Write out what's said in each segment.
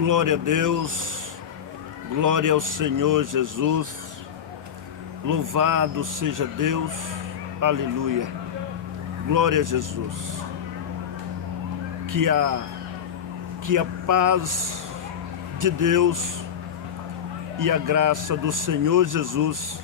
Glória a Deus, glória ao Senhor Jesus, louvado seja Deus, aleluia, glória a Jesus. Que a paz de Deus e a graça do Senhor Jesus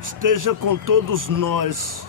esteja com todos nós,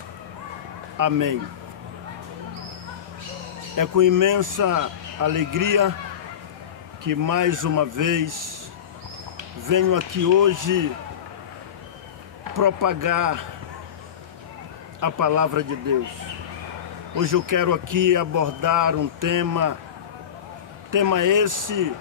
amém. É com imensa alegria que mais uma vez venho aqui hoje propagar a palavra de Deus. Hoje eu quero aqui abordar um tema esse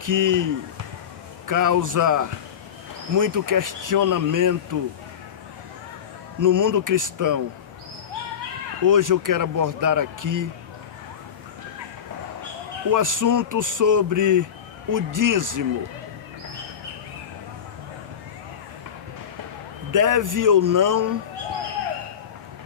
que causa muito questionamento no mundo cristão. Hoje eu quero abordar aqui o assunto sobre o dízimo. Deve ou não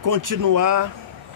continuar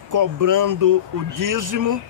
cobrando o dízimo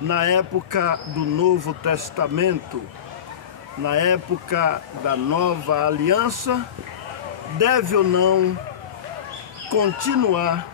na época do Novo Testamento, na época da Nova Aliança? Deve ou não continuar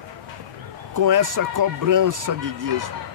com essa cobrança de dízimo?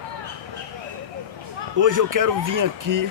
Hoje eu quero vir aqui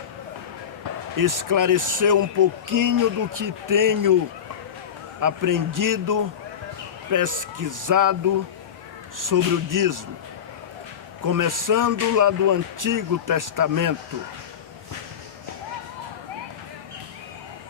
esclarecer um pouquinho do que tenho aprendido, pesquisado sobre o dízimo, começando lá do Antigo Testamento.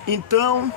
Então,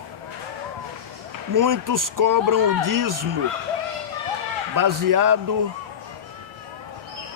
muitos cobram o dízimo baseado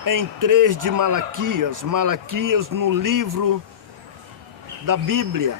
em 3 de Malaquias. Malaquias, no livro da Bíblia,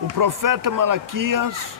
o profeta Malaquias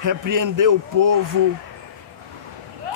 repreendeu o povo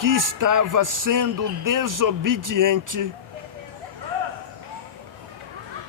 que estava sendo desobediente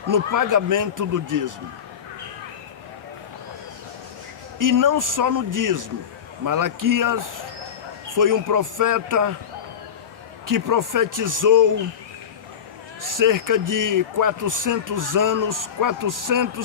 no pagamento do dízimo. E não só no dízimo. Malaquias foi um profeta que profetizou cerca de 400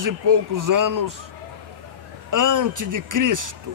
e poucos anos antes de Cristo,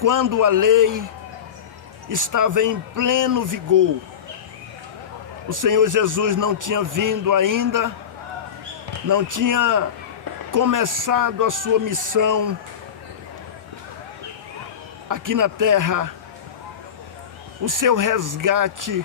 quando a lei estava em pleno vigor. O Senhor Jesus não tinha vindo ainda, não tinha começado a sua missão aqui na terra, o seu resgate,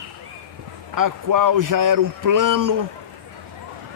a qual já era um plano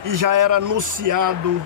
e já era anunciado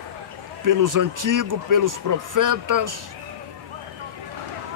pelos antigos, pelos profetas,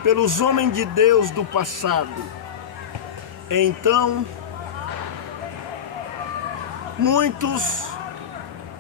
pelos homens de Deus do passado. Então, muitos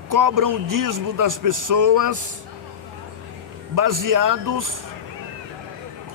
cobram o dízimo das pessoas baseados,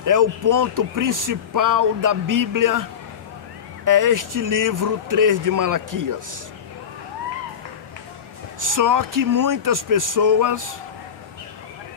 é o ponto principal da Bíblia, é este livro 3 de Malaquias. Só que muitas pessoas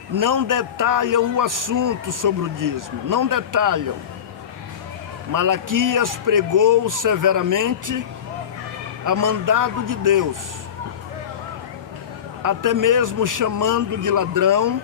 não detalham o assunto sobre o dízimo, não detalham. Malaquias pregou severamente a mandado de Deus, até mesmo chamando de ladrão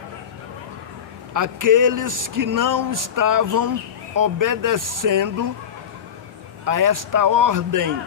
aqueles que não estavam obedecendo a esta ordem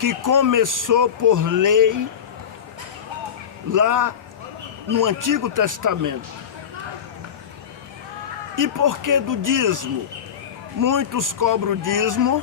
que começou por lei lá no Antigo Testamento. E por que do dízimo? Muitos cobram o dízimo,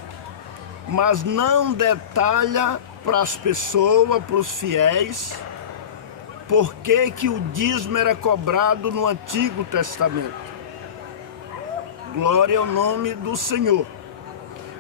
mas não detalha para as pessoas, para os fiéis, por que o dízimo era cobrado no Antigo Testamento. Glória ao nome do Senhor.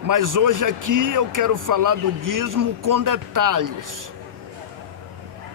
Mas hoje aqui eu quero falar do dízimo com detalhes,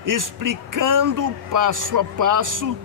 explicando passo a passo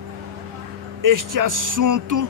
este assunto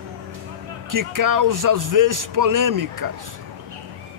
que causa às vezes polêmicas.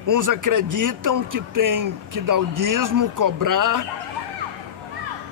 Uns acreditam que tem que dar o dízimo, cobrar.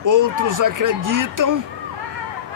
Outros acreditam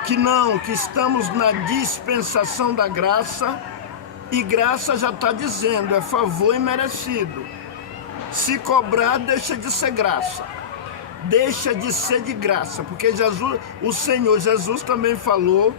que não, que estamos na dispensação da graça, e graça já está dizendo, é favor imerecido. Se cobrar, deixa de ser graça. deixa de ser de graça, porque Jesus, o Senhor Jesus também falou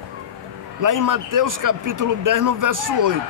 lá em Mateus capítulo 10, no verso 8: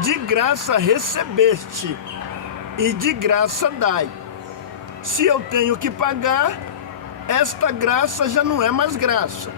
de graça recebeste e de graça dai. Se eu tenho que pagar, esta graça já não é mais graça.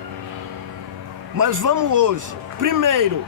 Mas vamos hoje, primeiro,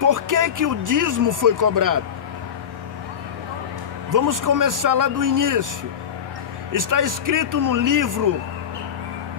por que o dízimo foi cobrado? Vamos começar lá do início. Está escrito no livro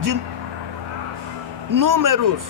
de Números.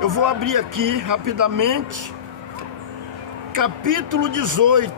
Eu vou abrir aqui rapidamente, capítulo 18.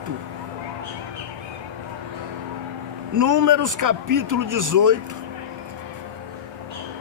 Números capítulo 18,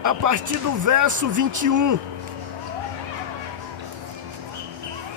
a partir do verso 21.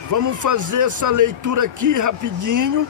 Vamos fazer essa leitura aqui rapidinho.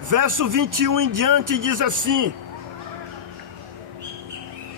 Verso 21 em diante diz assim: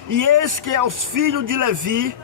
e eis que aos filhos de Levi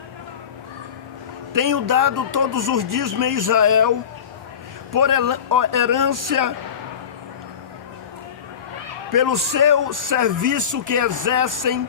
tenho dado todos os dízimos em Israel, por herança, pelo seu serviço que exercem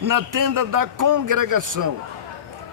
na tenda da congregação.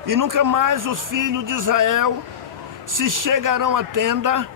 E nunca mais os filhos de Israel se chegarão à tenda,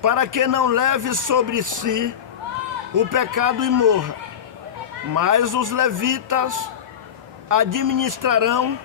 para que não leve sobre si o pecado e morra. Mas os levitas administrarão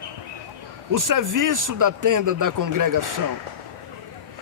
o serviço da tenda da congregação.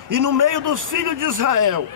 E no meio dos filhos de Israel,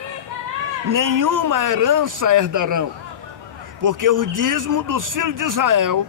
nenhuma herança herdarão, porque o dízimo dos filhos de Israel,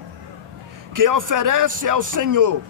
que oferece ao Senhor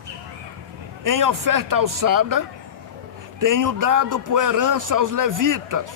em oferta alçada, tenho dado por herança aos levitas.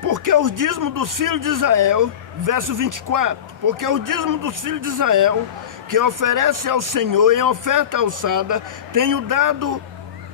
Porque o dízimo dos filhos de Israel, verso 24, porque o dízimo dos filhos de Israel, que oferece ao Senhor em oferta alçada, tenho dado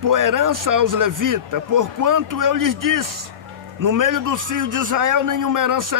por herança aos levitas, porquanto eu lhes disse: no meio dos filhos de Israel nenhuma herança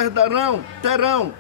terão.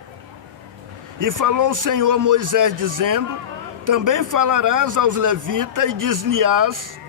E falou o Senhor a Moisés, dizendo: também falarás aos levitas e diz-lhes-ás,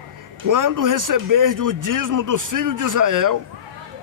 quando receberdes o dízimo dos filhos de Israel,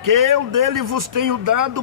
que eu dele vos tenho dado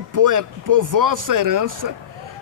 por vossa herança,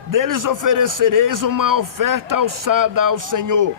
deles oferecereis uma oferta alçada ao Senhor,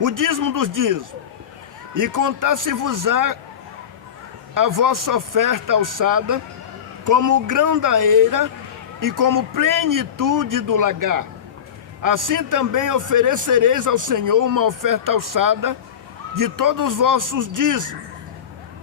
o dízimo dos dízimos, e contar-se-vos-á a vossa oferta alçada, como o grão da eira e como plenitude do lagar. Assim também oferecereis ao Senhor uma oferta alçada de todos os vossos dízimos,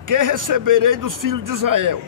que receberei dos filhos de Israel.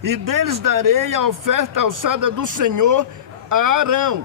E deles darei a oferta alçada do Senhor a Arão,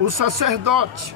o sacerdote.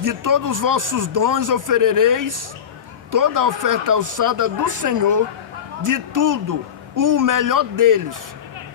De todos os vossos dons oferereis toda a oferta alçada do Senhor, de tudo o melhor deles,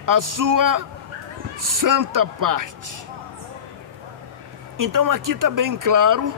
a sua santa parte. Então aqui está bem claro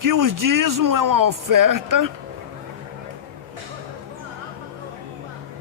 que o dízimo é uma oferta,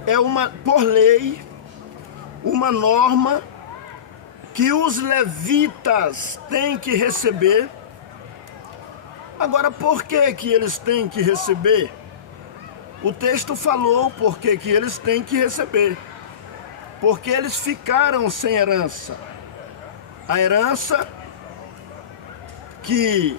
é por lei, uma norma que os levitas têm que receber. Agora, por que eles têm que receber? O texto falou por que eles têm que receber. Porque eles ficaram sem herança. A herança que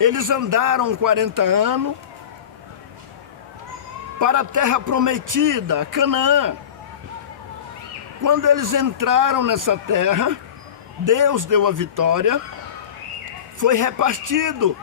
eles andaram 40 anos para a terra prometida, Canaã. Quando eles entraram nessa terra, Deus deu a vitória, foi repartido,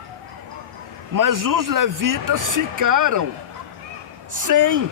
mas os levitas ficaram sem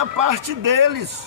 a parte deles.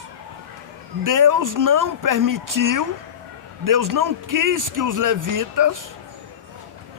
Deus não permitiu, Deus não quis que os levitas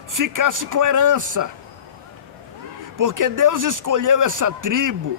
ficassem com herança, porque Deus escolheu essa tribo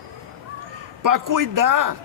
para cuidar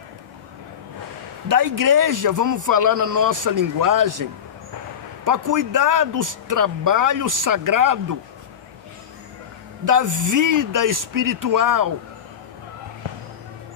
da igreja, vamos falar na nossa linguagem, para cuidar dos trabalhos sagrados, da vida espiritual,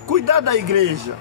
cuidar da igreja.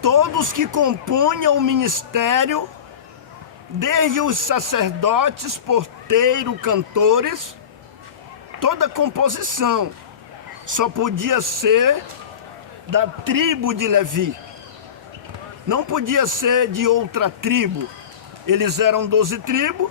Todos que compunham o ministério desde os sacerdotes, porteiros, cantores, toda composição só podia ser da tribo de Levi. Não podia ser de outra tribo. Eles eram 12 tribos,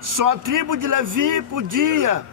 só a tribo de Levi podia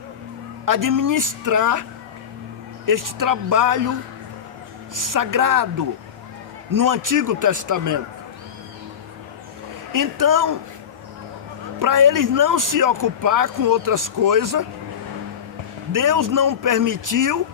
administrar este trabalho sagrado no Antigo Testamento. Então, para eles não se ocupar com outras coisas, Deus não permitiu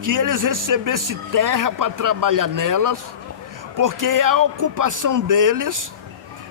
que eles recebessem terra para trabalhar nelas, porque a ocupação deles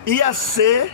ia ser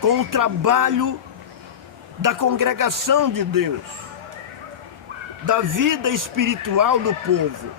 com o trabalho da congregação de Deus, da vida espiritual do povo.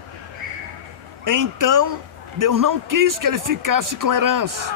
Então, Deus não quis que ele ficasse com herança.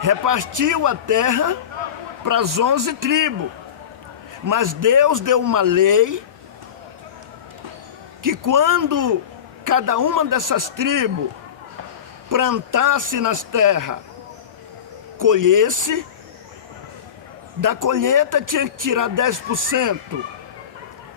Repartiu a terra para as 11 tribos. Mas Deus deu uma lei que quando cada uma dessas tribos plantasse nas terras, colhesse, da colheita tinha que tirar 10%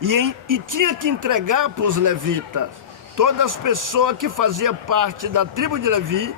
e tinha que entregar para os levitas. Todas as pessoas que faziam parte da tribo de Levi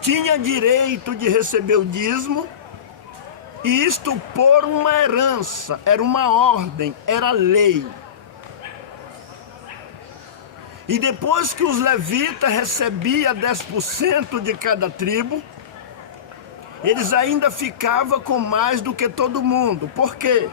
tinham direito de receber o dízimo, e isto por uma herança, era uma ordem, era lei. E depois que os levitas recebiam 10% de cada tribo, eles ainda ficavam com mais do que todo mundo. Por quê?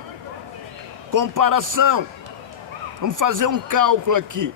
Comparação. Vamos fazer um cálculo aqui.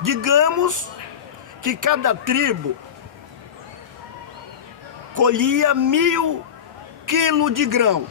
Digamos que cada tribo colhia 1.000 quilos de grão.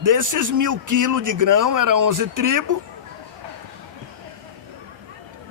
Desses 1.000 quilos de grão, eram 11 tribos.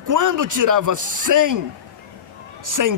Quando tirava 100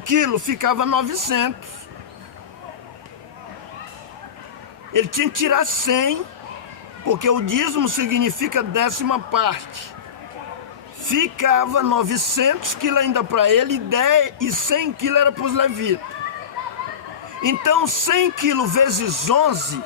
quilos, ficava 900. Ele tinha que tirar 100, porque o dízimo significa 10ª parte. Ficava 900 quilos ainda para ele, e 100 quilos era para os levitas. Então 100 quilos vezes 11,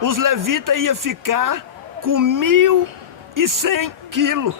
os levitas iam ficar com 1.100 quilos.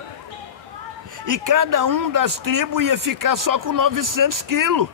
E cada um das tribos ia ficar só com 900 quilos.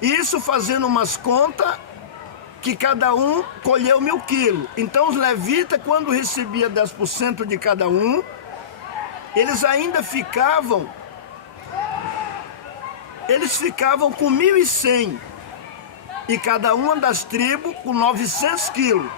Isso fazendo umas contas que cada um colheu 1.000 quilos. Então os levitas, quando recebia 10% de cada um, eles ainda ficavam com 1.100. E cada uma das tribos com 900 quilos.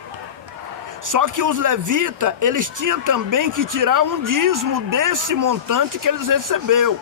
Só que os levitas, eles tinham também que tirar um dízimo desse montante que eles receberam,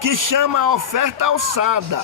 que chama a oferta alçada.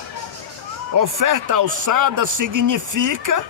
Oferta alçada significa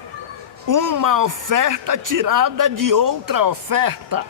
uma oferta tirada de outra oferta.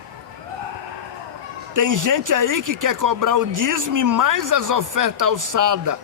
Tem gente aí que quer cobrar o dízimo e mais as ofertas alçadas.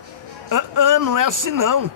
Não é assim não.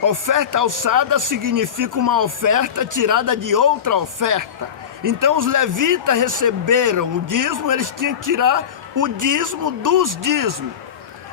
Oferta alçada significa uma oferta tirada de outra oferta. Então os levitas receberam o dízimo, eles tinham que tirar o dízimo dos dízimos.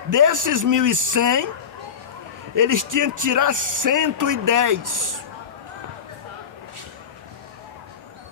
Desses 1.100, eles tinham que tirar 110,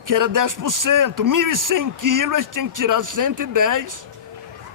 que era 10%. 1.100 quilos, eles tinham que tirar 110.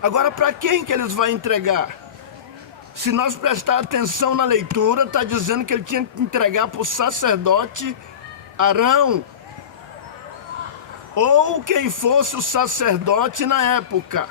Agora, para quem que eles vão entregar? Se nós prestar atenção na leitura, está dizendo que ele tinha que entregar para o sacerdote Arão, ou quem fosse o sacerdote na época,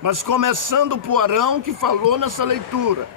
mas começando por Arão, que falou nessa leitura.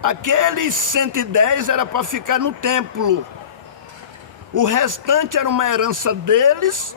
Aqueles 110 era para ficar no templo, o restante era uma herança deles,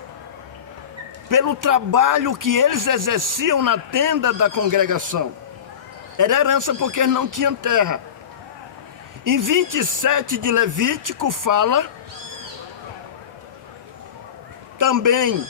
pelo trabalho que eles exerciam na tenda da congregação. Era herança porque eles não tinham terra. Em 27 de Levítico fala também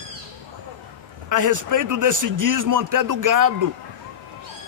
a respeito desse dízimo até do gado,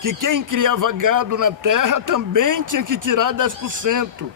que quem criava gado na terra também tinha que tirar 10%,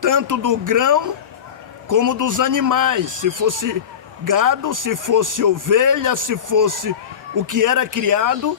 tanto do grão como dos animais, se fosse gado, se fosse ovelha, se fosse o que era criado,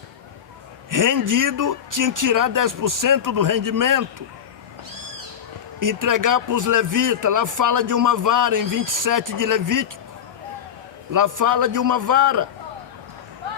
rendido, tinha que tirar 10% do rendimento, entregar para os levitas. Lá fala de uma vara, em 27 de Levítico. Lá fala de uma vara,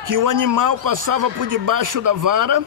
que o animal passava por debaixo da vara,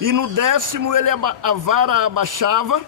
e no 10º a vara abaixava,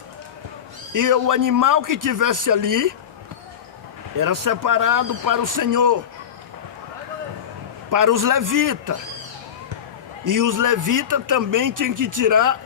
e o animal que tivesse ali era separado para o Senhor, para os levitas. E os levitas também tinham que tirar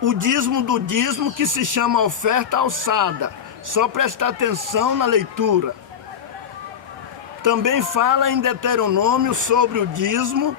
o dízimo do dízimo, que se chama oferta alçada. Só prestar atenção na leitura. Também fala em Deuteronômio sobre o dízimo,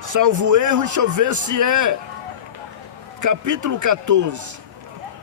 salvo erro, deixa eu ver se é capítulo 14.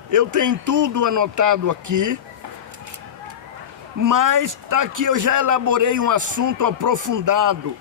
Eu tenho tudo anotado aqui, mas tá aqui, eu já elaborei um assunto aprofundado,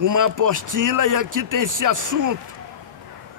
uma apostila, e aqui tem esse assunto.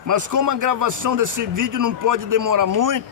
Mas como a gravação desse vídeo não pode demorar muito,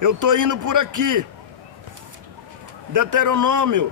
eu estou indo por aqui. Deuteronômio,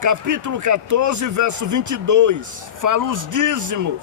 capítulo 14, verso 22, fala os dízimos.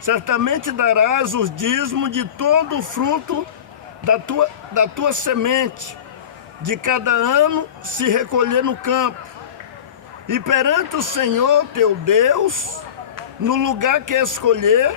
Certamente darás os dízimos de todo o fruto da tua semente, de cada ano se recolher no campo. E perante o Senhor teu Deus, no lugar que escolher,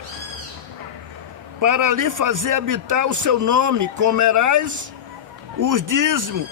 para ali fazer habitar o seu nome, comerás os dízimos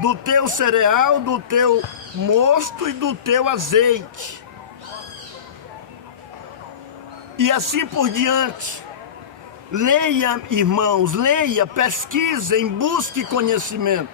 do teu cereal, do teu mosto e do teu azeite. E assim por diante. Leia, irmãos, leia, pesquisem, busque conhecimento.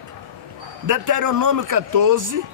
Deuteronômio 14,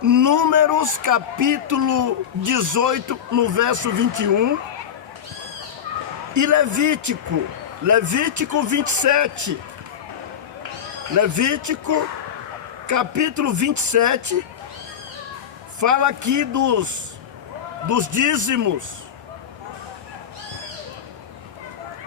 Números capítulo 18, no verso 21, e Levítico 27. Levítico capítulo 27, fala aqui dos dízimos.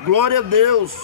Glória a Deus.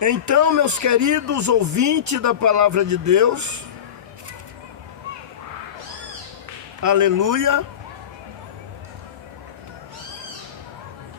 Então, meus queridos ouvintes da palavra de Deus, aleluia,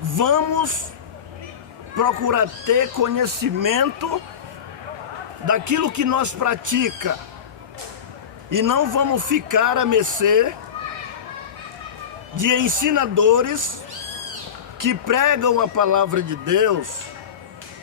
vamos procurar ter conhecimento daquilo que nós pratica, e não vamos ficar à mercê de ensinadores que pregam a palavra de Deus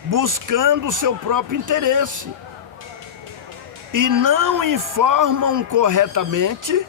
buscando o seu próprio interesse e não informam corretamente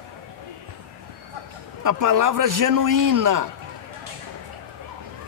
a palavra genuína,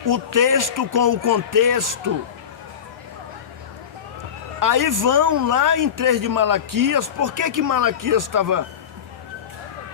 o texto com o contexto. Aí vão lá em 3 de Malaquias. Por que Malaquias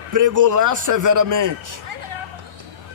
pregou lá severamente?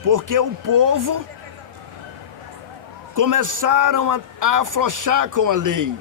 Porque o povo começaram a afrouxar com a lei,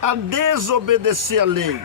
a desobedecer a lei.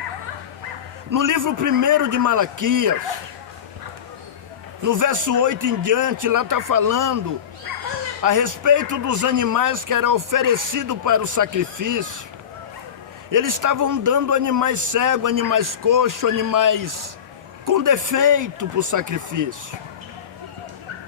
No livro 1 de Malaquias, no verso 8 em diante, lá está falando a respeito dos animais que eram oferecidos para o sacrifício. Eles estavam dando animais cegos, animais coxos, animais com defeito para o sacrifício.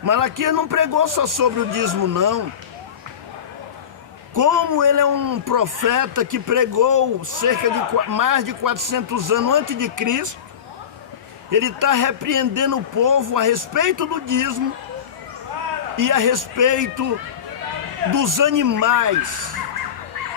Malaquias não pregou só sobre o dízimo, não. Como ele é um profeta que pregou cerca de mais de 400 anos antes de Cristo, ele está repreendendo o povo a respeito do dízimo e a respeito dos animais,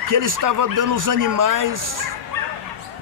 que ele estava dando os animais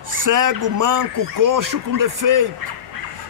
cego, manco, coxo, com defeito.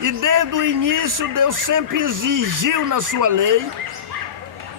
E desde o início Deus sempre exigiu na sua lei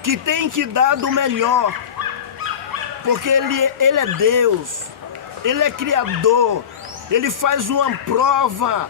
que tem que dar do melhor, porque ele é Deus, Ele é Criador, Ele faz uma prova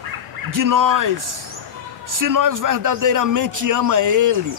de nós, se nós verdadeiramente ama Ele,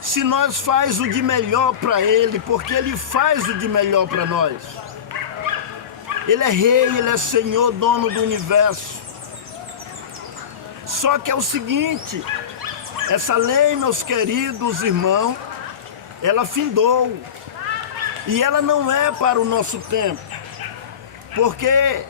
se nós faz o de melhor para Ele, porque Ele faz o de melhor para nós. Ele é Rei, Ele é Senhor, dono do universo. Só que é o seguinte, essa lei, meus queridos irmãos, ela findou. E ela não é para o nosso tempo. Porque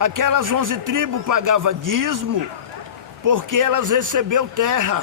Aquelas 11 tribos pagavam dízimo porque elas recebeu terra.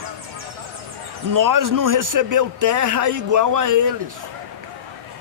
Nós não recebeu terra igual a eles.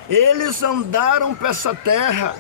Eles andaram para essa terra.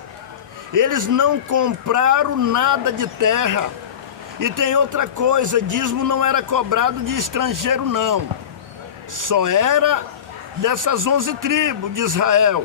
Eles não compraram nada de terra. E tem outra coisa, dízimo não era cobrado de estrangeiro não. Só era dessas 11 tribos de Israel.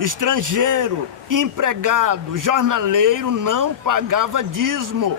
Estrangeiro, empregado, jornaleiro não pagava dízimo.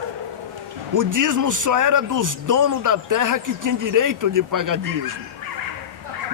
O dízimo só era dos donos da terra que tinham direito de pagar dízimo.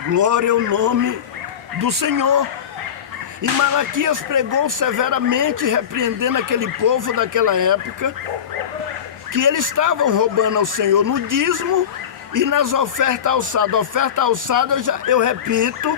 Glória ao nome do Senhor. E Malaquias pregou severamente, repreendendo aquele povo daquela época, que eles estavam roubando ao Senhor no dízimo e nas ofertas alçadas. Oferta alçada, eu repito,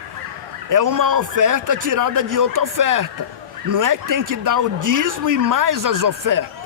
é uma oferta tirada de outra oferta. Não é que tem que dar o dízimo e mais as ofertas.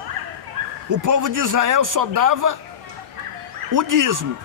O povo de Israel só dava o dízimo.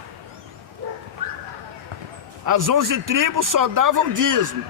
As 11 tribos só davam o dízimo.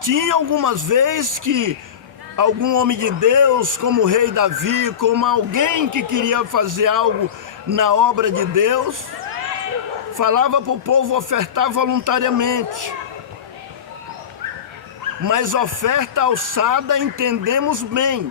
Tinha algumas vezes que algum homem de Deus, como o rei Davi, como alguém que queria fazer algo na obra de Deus, falava para o povo ofertar voluntariamente. Mas oferta alçada entendemos bem.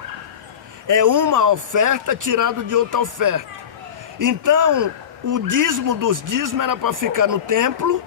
É uma oferta tirada de outra oferta. Então, o dízimo dos dízimos era para ficar no templo,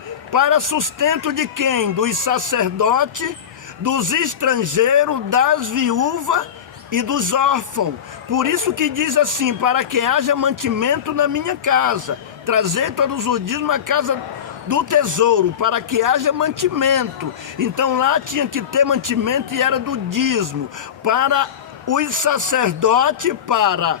para sustento de quem? Dos sacerdotes, dos estrangeiros, das viúvas e dos órfãos. Por isso que diz assim, para que haja mantimento na minha casa. Trazer todos os dízimos à casa do tesouro, para que haja mantimento. Então lá tinha que ter mantimento e era do dízimo. Para os sacerdotes, para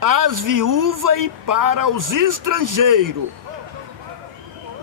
as viúvas e para os estrangeiros.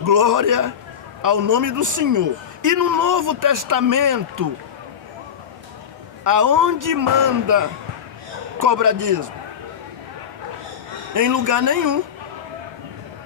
Glória ao nome do Senhor. E no Novo Testamento, aonde manda cobrar dízimo? Em lugar nenhum.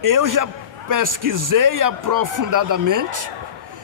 Eu já pesquisei aprofundadamente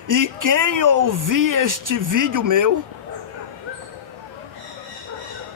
e quem ouvir este vídeo meu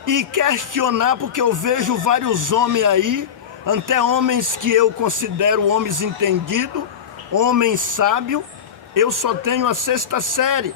e questionar, porque eu vejo vários homens aí, até homens que eu considero homens entendidos, homens sábios. Eu só tenho a 6ª série,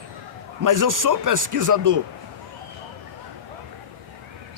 mas eu sou pesquisador.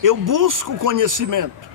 Eu busco conhecimento.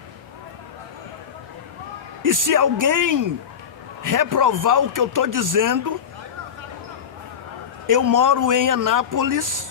E se alguém reprovar o que eu estou dizendo, eu moro em Anápolis,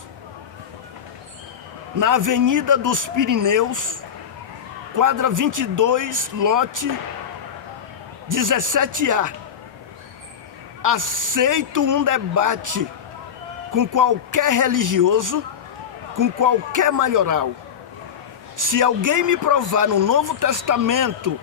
na Avenida dos Pirineus, quadra 22, lote 17A. Aceito um debate com qualquer religioso, com qualquer maioral. Se alguém me provar no Novo Testamento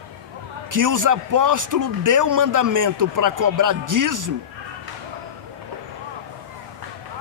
que os apóstolos deu mandamento para cobrar dízimo,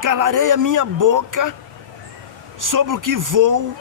calarei a minha boca sobre o que vou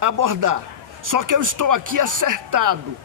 abordar. Só que eu estou aqui acertado.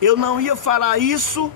Eu não ia falar isso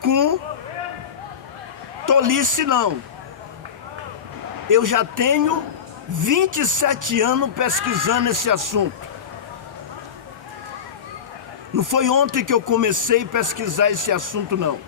com tolice, não. Eu já tenho 27 anos pesquisando esse assunto. Não foi ontem que eu comecei a pesquisar esse assunto, não.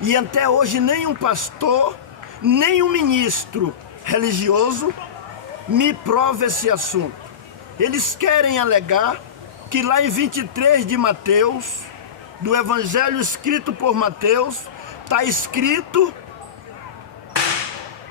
E até hoje nenhum pastor, nenhum ministro religioso me prova esse assunto. Eles querem alegar que lá em 23 de Mateus, do Evangelho escrito por Mateus, está escrito: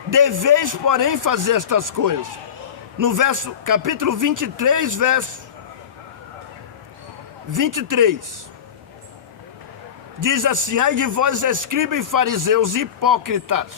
deveis, porém, fazer estas coisas. No capítulo 23, verso 23, diz assim: ai de vós, escribas e fariseus, hipócritas,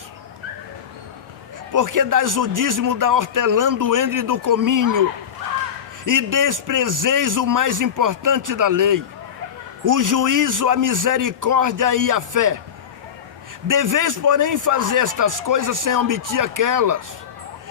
porque dais o dízimo da hortelã, do endro e do cominho, e desprezeis o mais importante da lei, o juízo, a misericórdia e a fé. Deveis, porém, fazer estas coisas sem omitir aquelas.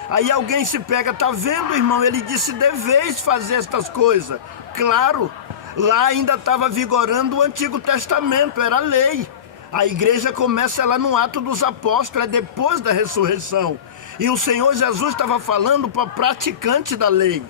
Aí alguém se pega: tá vendo, irmão? Ele disse: deveis fazer estas coisas. Claro, lá ainda estava vigorando o Antigo Testamento, era lei. A igreja começa lá no Atos dos Apóstolos, é depois da ressurreição. E o Senhor Jesus estava falando para praticantes da lei.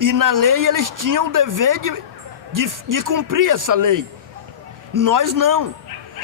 E na lei eles tinham o dever de cumprir essa lei. Nós não.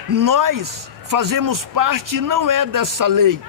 Nós fazemos parte, não é dessa lei.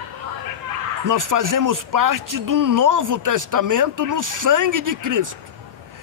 Nós fazemos parte de um novo testamento no sangue de Cristo.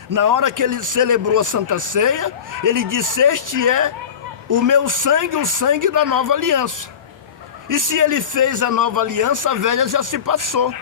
Na hora que ele celebrou a Santa Ceia, ele disse: este é o meu sangue, o sangue da nova aliança. E se ele fez a nova aliança, a velha já se passou.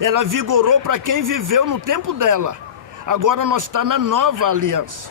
Ela vigorou para quem viveu no tempo dela. Agora nós estamos na nova aliança.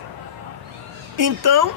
Então,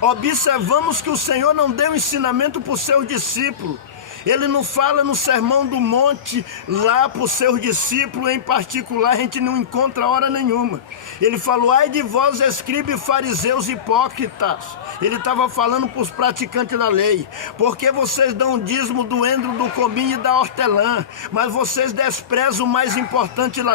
observamos que o Senhor não deu ensinamento para os seus discípulos. Ele não fala no Sermão do Monte lá para os seus discípulos em particular, a gente não encontra hora nenhuma. Ele falou: ai de vós, escribas e fariseus hipócritas. Ele estava falando para os praticantes da lei: porque vocês dão o dízimo do endro, do cominho e da hortelã, mas vocês desprezam o mais importante da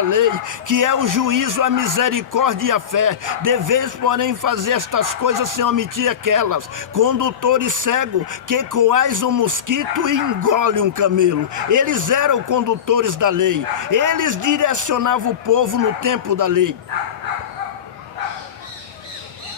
lei, que é o juízo, a misericórdia e a fé. Deveis, porém, fazer estas coisas sem omitir aquelas. Condutores cegos, que coais um mosquito e engole um camelo. Eles eram condutores da lei. Eles direcionavam o povo no tempo da lei.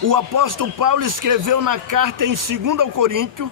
O apóstolo Paulo escreveu na carta em 2 Coríntios,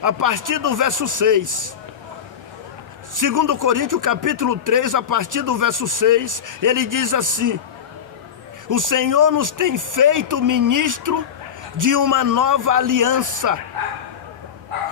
a partir do verso 6. 2 Coríntios, capítulo 3, a partir do verso 6, ele diz assim: o Senhor nos tem feito ministro de uma nova aliança,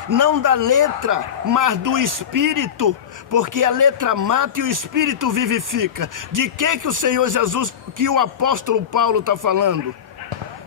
não da letra, mas do Espírito, porque a letra mata e o Espírito vivifica. De que o Senhor Jesus, que o apóstolo Paulo está falando?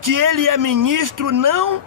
Que ele é ministro não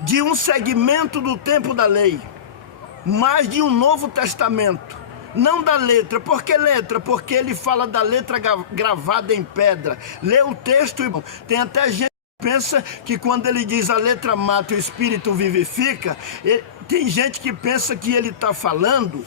de um segmento do tempo da lei, mas de um novo testamento. Não da letra. Por que letra? Porque ele fala da letra gravada em pedra. Lê o texto e tem até gente pensa que quando ele diz a letra mata e o Espírito vivifica, tem gente que pensa que ele está falando,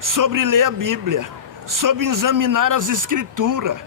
sobre ler a Bíblia, sobre examinar as Escrituras.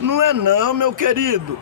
Não é não, meu querido.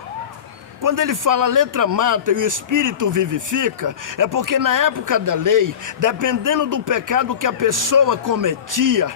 Quando ele fala a letra mata e o Espírito vivifica, é porque na época da lei, dependendo do pecado que a pessoa cometia,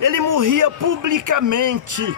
ele morria publicamente,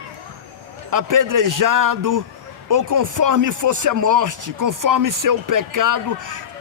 apedrejado, ou conforme fosse a morte, conforme seu pecado,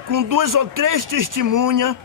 com 2 ou 3 testemunhas,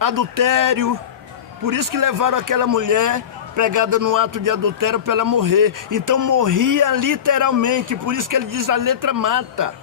adultério. Por isso que levaram aquela mulher pegada no ato de adultério para ela morrer. Então morria literalmente, por isso que ele diz a letra mata.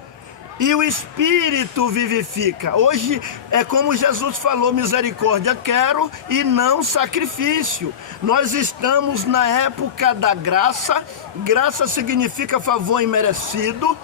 E o Espírito vivifica. Hoje é como Jesus falou: misericórdia quero e não sacrifício. Nós estamos na época da graça. Graça significa favor imerecido.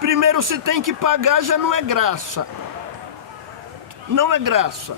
Primeiro, se tem que pagar, já não é graça. Não é graça.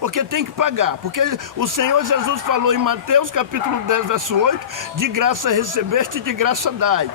Porque tem que pagar. Porque o Senhor Jesus falou em Mateus capítulo 10, verso 8: de graça recebeste, de graça dai.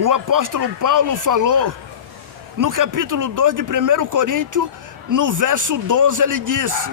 O apóstolo Paulo falou no capítulo 2 de 1 Coríntios, no verso 12, ele disse: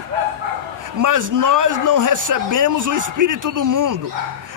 mas nós não recebemos o Espírito do mundo,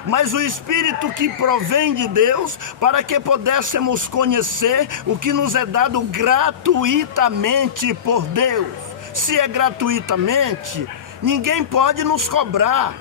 mas o Espírito que provém de Deus, para que pudéssemos conhecer o que nos é dado gratuitamente por Deus. Se é gratuitamente, ninguém pode nos cobrar.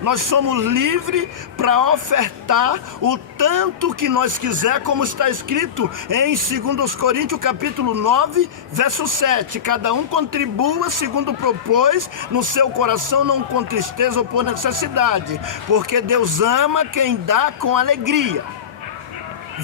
Nós somos livres para ofertar o tanto que nós quiser, como está escrito em 2 Coríntios capítulo 9, verso 7. Cada um contribua segundo propôs no seu coração, não com tristeza ou por necessidade, porque Deus ama quem dá com alegria.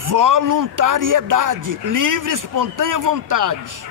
Voluntariedade, livre, espontânea vontade.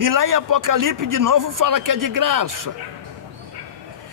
E lá em Apocalipse de novo fala que é de graça.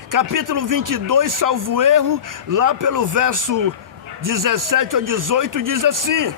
Capítulo 22, salvo erro, lá pelo verso 17 ou 18, diz assim: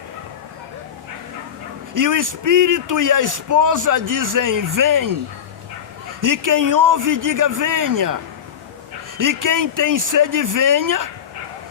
e o Espírito e a esposa dizem: vem. E quem ouve, diga: venha. E quem tem sede, venha.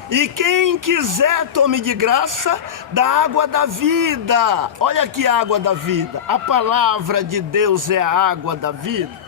E quem quiser, tome de graça da água da vida. Olha aqui a água da vida. A palavra de Deus é a água da vida.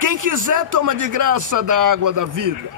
Quem quiser, toma de graça da água da vida.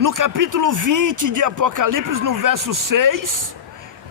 No capítulo 20 de Apocalipse, no verso 6,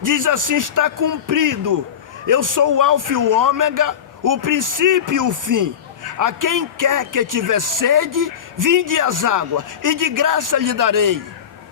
diz assim: está cumprido. Eu sou o Alfa e o Ômega, o princípio e o fim. A quem quer que tiver sede, vinde as águas, e de graça lhe darei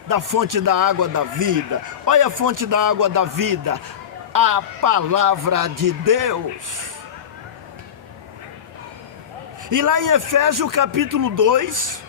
da fonte da água da vida. Olha a fonte da água da vida, a palavra de Deus. E lá em Efésios capítulo 2,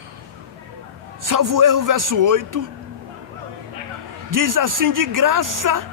salvo erro, verso 8, diz assim: de graça,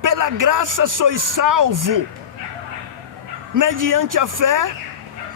pela graça sois salvo, mediante a fé,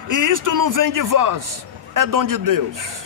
e isto não vem de vós, é dom de Deus.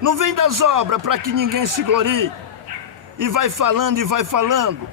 Não vem das obras para que ninguém se glorie. E vai falando e vai falando.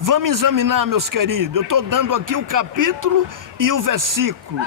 Vamos examinar, meus queridos. Eu estou dando aqui o capítulo e o versículo.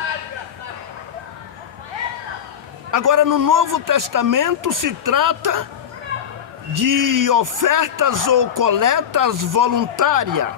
Agora, no Novo Testamento se trata de ofertas ou coletas voluntárias.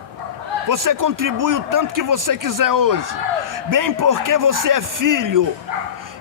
Você contribui o tanto que você quiser hoje, bem porque você é filho.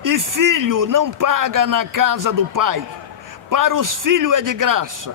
E filho não paga na casa do pai. Para os filhos é de graça.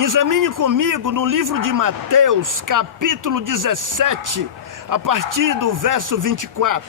Examine comigo no livro de Mateus, capítulo 17, a partir do verso 24.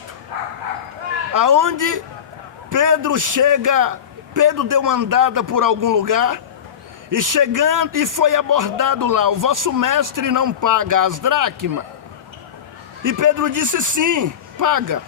Aonde Pedro deu uma andada por algum lugar, e chegando, e foi abordado lá: o vosso mestre não paga as dracmas? E Pedro disse: sim, paga.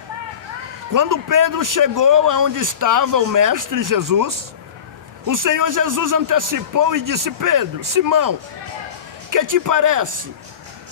Quando Pedro chegou aonde estava o mestre Jesus, o Senhor Jesus antecipou e disse: Pedro, Simão, que te parece?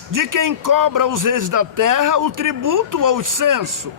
De quem cobra os reis da terra o tributo ou o censo?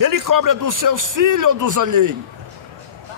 Ele cobra dos seus filhos ou dos alheios?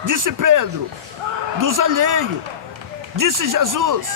Disse Pedro: dos alheios. Disse Jesus: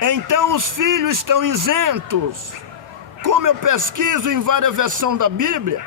então os filhos estão isentos. Como eu pesquiso em várias versões da Bíblia,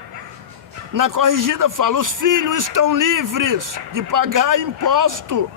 na corrigida fala: os filhos estão livres de pagar imposto,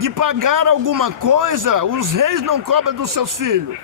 de pagar alguma coisa. Os reis não cobram dos seus filhos.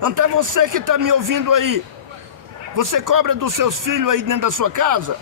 Até você que está me ouvindo aí, você cobra dos seus filhos aí dentro da sua casa?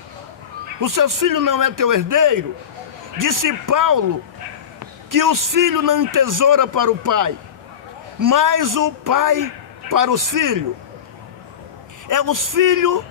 Os seus filhos não é teu herdeiro? Disse Paulo que os filhos não entesouram para o pai, mas o pai para os filhos. É os filhos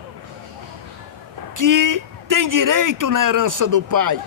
que têm direito na herança do pai.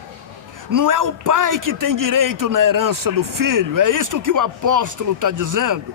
Não é o pai que tem direito na herança do filho. É isso que o apóstolo está dizendo.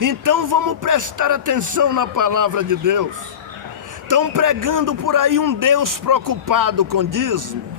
Então vamos prestar atenção na palavra de Deus. Estão pregando por aí um Deus preocupado com dízimo.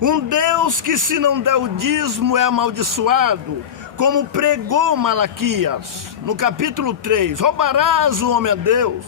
Um Deus que, se não der o dízimo, é amaldiçoado, como pregou Malaquias no capítulo 3. Roubarás o homem a Deus.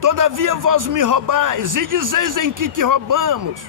Todavia vós me roubais, e dizeis: em que te roubamos?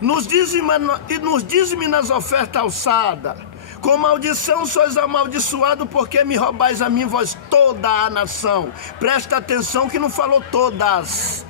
Nos dízime nas ofertas alçadas. Com maldição sois amaldiçoados, porque me roubais a mim, vós toda a nação. Presta atenção que não falou todas,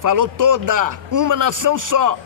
falou toda, uma nação só.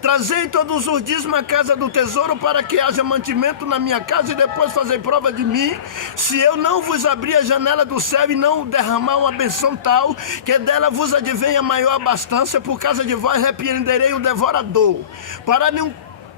Trazei todos os dízimos à casa do tesouro, para que haja mantimento na minha casa, e depois fazei prova de mim, se eu não vos abrir a janela do céu e não derramar uma benção tal, que dela vos advenha maior abastança. Por causa de vós repreenderei o devorador, para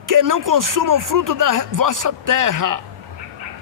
que não consuma o fruto da vossa terra.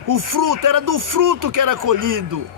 O fruto, era do fruto que era colhido.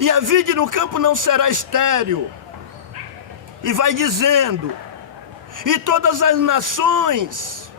E a vide no campo não será estéril. E vai dizendo: e todas as nações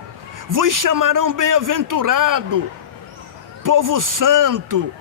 vos chamarão bem-aventurado, povo santo.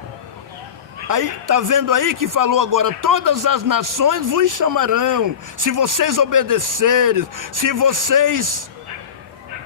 Aí, tá vendo aí que falou agora: todas as nações vos chamarão, se vocês obedecerem, se vocês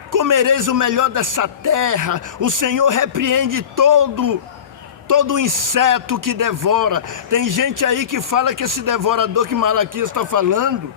comereis o melhor dessa terra. O Senhor repreende todo inseto que devora. Tem gente aí que fala que esse devorador que Malaquias está falando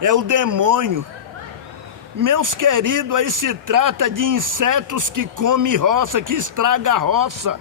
é o demônio. Meus queridos, aí se trata de insetos que comem roça, que estraga a roça.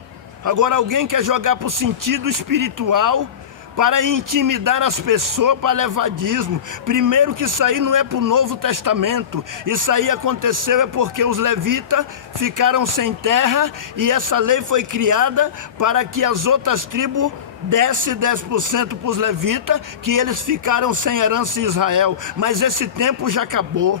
Agora alguém quer jogar para o sentido espiritual, para intimidar as pessoas, para levar dízimo. Primeiro que isso aí não é para o Novo Testamento. Isso aí aconteceu é porque os levitas ficaram sem terra, e essa lei foi criada para que as outras tribos Desce 10% para os levitas, que eles ficaram sem herança em Israel. Mas esse tempo já acabou.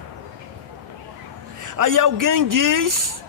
Aí alguém diz,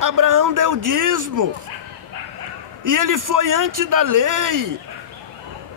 Abraão deu dízimo. E ele foi antes da lei,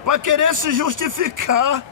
para querer se justificar.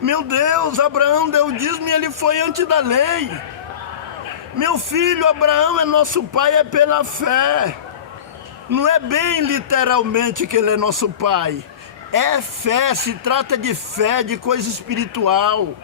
Meu Deus, Abraão deu dízimo e ele foi antes da lei. Meu filho, Abraão é nosso pai, é pela fé. Não é bem literalmente que ele é nosso pai. É fé, se trata de fé, de coisa espiritual.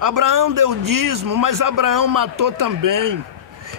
Abraão deu dízimo, mas Abraão matou também.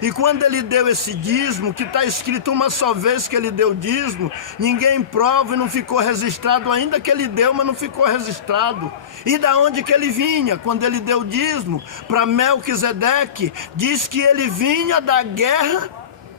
E quando ele deu esse dízimo, que está escrito uma só vez que ele deu dízimo, ninguém prova e não ficou registrado, ainda que ele deu, mas não ficou registrado. E da onde que ele vinha? Quando ele deu dízimo para Melquisedeque, diz que ele vinha da guerra,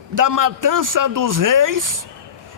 da matança dos reis,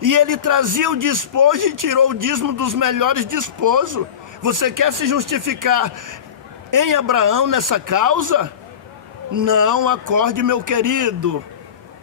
e ele trazia o despojo e tirou o dízimo dos melhores desposos. Você quer se justificar em Abraão nessa causa? Não, acorde, meu querido.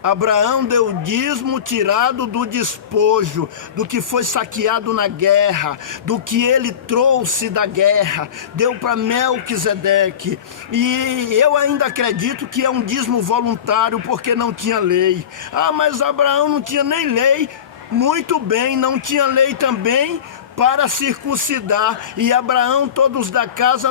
Abraão deu dízimo tirado do despojo, do que foi saqueado na guerra, do que ele trouxe da guerra, deu para Melquisedeque. E eu ainda acredito que é um dízimo voluntário, porque não tinha lei. Ah, mas Abraão não tinha nem lei. Muito bem, não tinha lei também para circuncidar. E Abraão, todos da casa,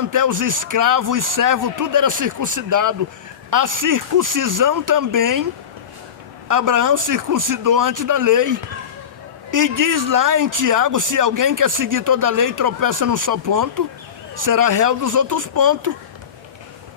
até os escravos e servos, tudo era circuncidado. A circuncisão também, Abraão circuncidou antes da lei. E diz lá em Tiago, se alguém quer seguir toda a lei e tropeça num só ponto, será réu dos outros pontos.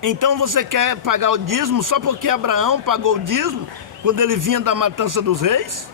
Então você quer pagar o dízimo só porque Abraão pagou o dízimo quando ele vinha da matança dos reis?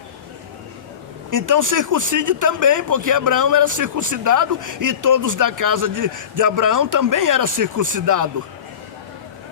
Então circuncide também, porque Abraão era circuncidado e todos da casa de Abraão também eram circuncidados.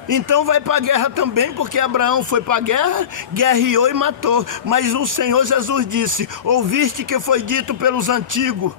Então vai para a guerra também, porque Abraão foi para a guerra, guerreou e matou. Mas o Senhor Jesus disse, ouviste que foi dito pelos antigos: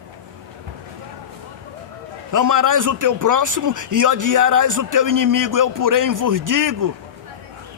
amarás o teu próximo e odiarás o teu inimigo. Eu, porém, vos digo,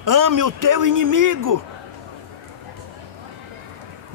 ame o teu inimigo.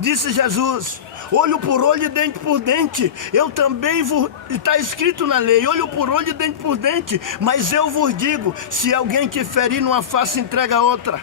Disse Jesus, olho por olho e dente por dente. Eu também vos... Está escrito na lei, olho por olho e dente por dente. Mas eu vos digo, se alguém te ferir numa face, entrega a outra.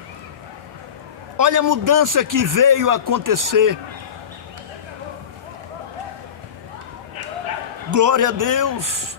Olha a mudança que veio a acontecer. Glória a Deus.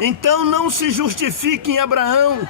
Então não se justifique em Abraão.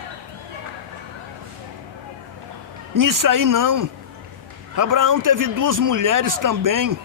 Nisso aí não. Abraão teve 2 mulheres também,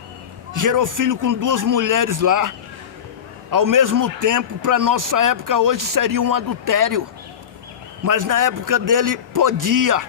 gerou filho com 2 mulheres lá. Ao mesmo tempo, para nossa época hoje seria um adultério, mas na época dele podia.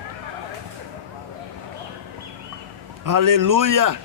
Aleluia!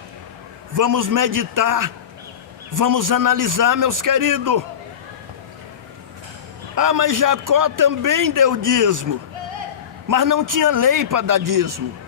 Vamos meditar, vamos analisar, meus queridos. Ah, mas Jacó também deu dízimo, mas não tinha lei para dar dízimo.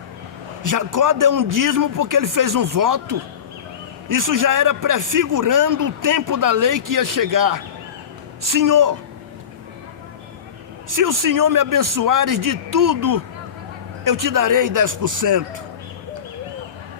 Jacó deu um dízimo porque ele fez um voto. Isso já era prefigurando o tempo da lei que ia chegar. Senhor, se o Senhor me abençoares de tudo, eu te darei 10%.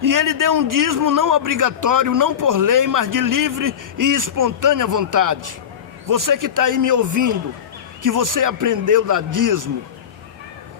E ele deu um dízimo não obrigatório, não por lei, mas de livre e espontânea vontade. Você que está aí me ouvindo, que você aprendeu a dar dízimo,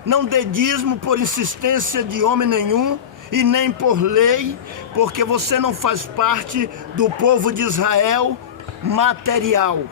não dê dízimo por insistência de homem nenhum e nem por lei, porque você não faz parte do povo de Israel material.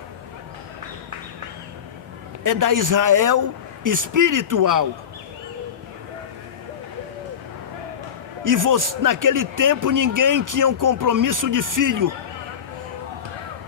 É da Israel espiritual. E você, naquele tempo ninguém tinha um compromisso de filho.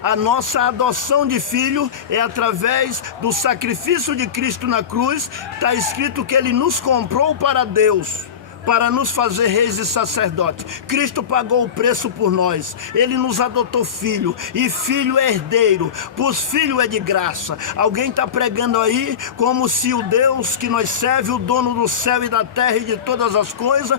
A nossa adoção de filho é através do sacrifício de Cristo na cruz. Está escrito que Ele nos comprou para Deus, para nos fazer reis e sacerdotes. Cristo pagou o preço por nós. Ele nos adotou filho, e filho é herdeiro, pois filho é de graça. Alguém está pregando aí como se o Deus que nós serve, o dono do céu e da terra e de todas as coisas,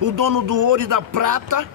o dono do ouro e da prata,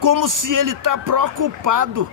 como se Ele está preocupado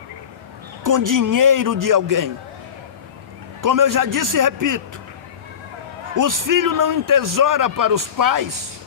com dinheiro de alguém. Como eu já disse e repito, os filhos não entesouram para os pais,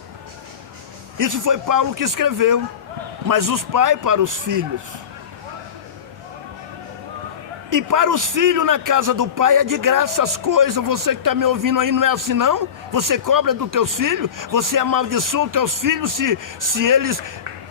Isso foi Paulo que escreveu. Mas os pais para os filhos. E para os filhos na casa do pai é de graça as coisas. Você que está me ouvindo aí, não é assim não? Você cobra dos teus filhos? Você amaldiçoa os teus filhos se eles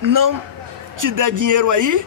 não te der dinheiro aí?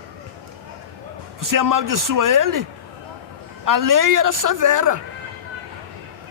Você amaldiçoa ele? A lei era severa.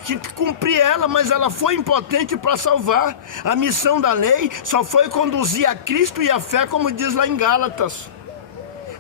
Tinha que cumprir ela, mas ela foi impotente para salvar. A missão da lei só foi conduzir a Cristo e a fé, como diz lá em Gálatas.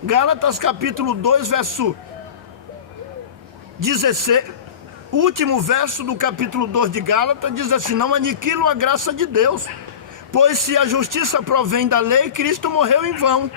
Gálatas capítulo 2, verso 16, o último verso do capítulo 2 de Gálatas diz assim: não aniquilam a graça de Deus, pois se a justiça provém da lei, Cristo morreu em vão.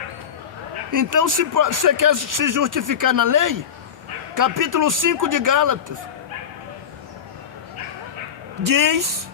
Então, se você quer se justificar na lei, capítulo 5 de Gálatas diz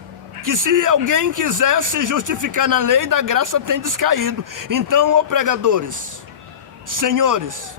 que se alguém quiser se justificar na lei, da graça tem descaído. Então, ô pregadores, senhores,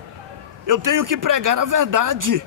eu tenho que pregar a verdade.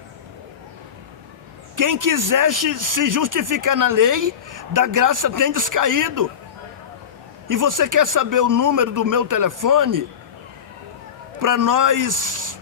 Quem quiser se justificar na lei, da graça tem descaído. E você quer saber o número do meu telefone? Para nós,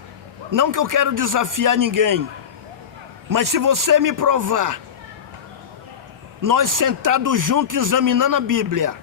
não que eu quero desafiar ninguém, mas se você me provar, nós sentados juntos examinando a Bíblia,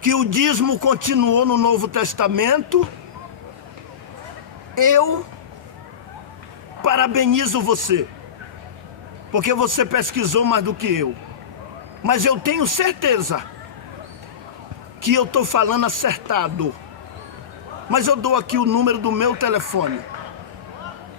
que o dízimo continuou no Novo Testamento, eu parabenizo você, porque você pesquisou mais do que eu. Mas eu tenho certeza que eu estou falando acertado. Mas eu dou aqui o número do meu telefone: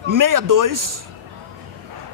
62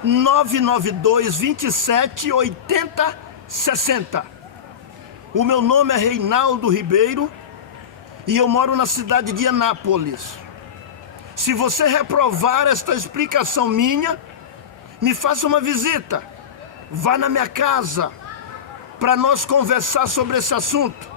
992 27 80 60. O meu nome é Reinaldo Ribeiro e eu moro na cidade de Anápolis. Se você reprovar esta explicação minha, me faça uma visita. Vá na minha casa para nós conversar sobre esse assunto.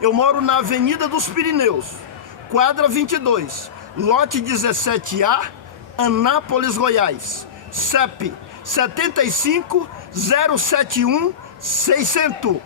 Eu moro na Avenida dos Pirineus, quadra 22, lote 17A, Anápolis, Goiás. CEP 75 071 600.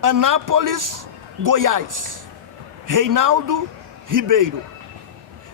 Anápolis, Goiás. Reinaldo Ribeiro.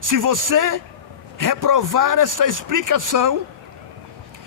Se você reprovar essa explicação,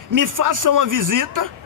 me faça uma visita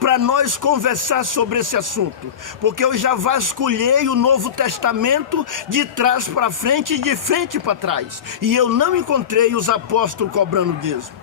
para nós conversar sobre esse assunto, porque eu já vasculhei o Novo Testamento de trás para frente e de frente para trás, e eu não encontrei os apóstolos cobrando dízimo.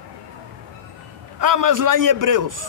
Ah, mas lá em Hebreus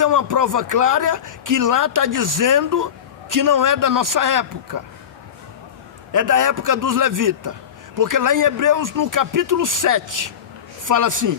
é uma prova clara que lá está dizendo que não é da nossa época, é da época dos levitas, porque lá em Hebreus, no capítulo 7, fala assim: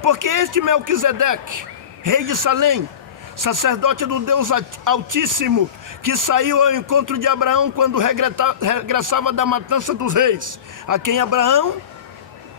porque este Melquisedeque, rei de Salém, sacerdote do Deus Altíssimo, que saiu ao encontro de Abraão quando regressava da matança dos reis, a quem Abraão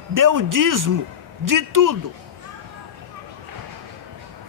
deu o dízimo de tudo.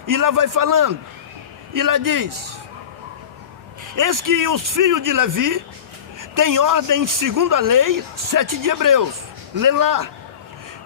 E lá vai falando, e lá diz: eis que os filhos de Levi têm ordem segundo a lei 7 de Hebreus. Lê lá.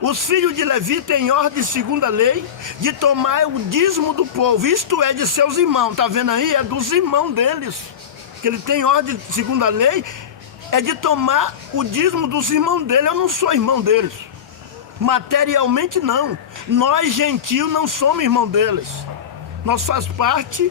Os filhos de Levi têm ordem segundo a lei de tomar o dízimo do povo, isto é, de seus irmãos. Está vendo aí? É dos irmãos deles. Que ele tem ordem segundo a lei, é de tomar o dízimo dos irmãos dele. Eu não sou irmão deles. Materialmente não. Nós, gentios, não somos irmão deles. Nós faz parte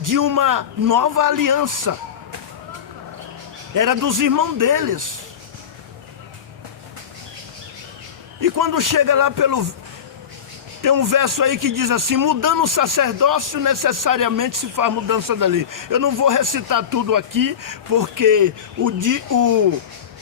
de uma nova aliança. Era dos irmãos deles. E quando chega lá tem um verso aí que diz assim: mudando o sacerdócio, necessariamente se faz mudança da lei. Eu não vou recitar tudo aqui, porque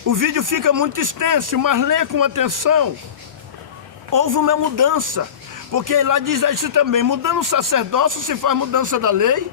o vídeo fica muito extenso, mas lê com atenção. Houve uma mudança, porque lá diz isso também: mudando o sacerdócio se faz mudança da lei,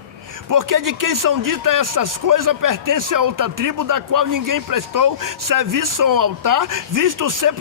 porque de quem são ditas essas coisas pertence a outra tribo, da qual ninguém prestou serviço ao altar, visto ser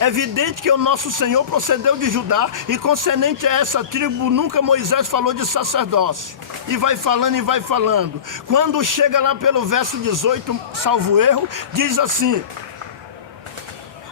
evidente que o nosso Senhor procedeu de Judá, e concernente a essa tribo nunca Moisés falou de sacerdócio. E vai falando e vai falando. Quando chega lá pelo verso 18, salvo erro, diz assim: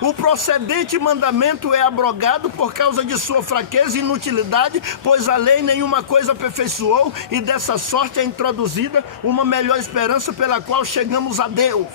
O procedente mandamento é abrogado por causa de sua fraqueza e inutilidade, pois a lei nenhuma coisa aperfeiçoou, e dessa sorte é introduzida uma melhor esperança pela qual chegamos a Deus.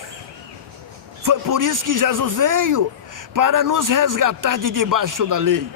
Foi por isso que Jesus veio, para nos resgatar de debaixo da lei.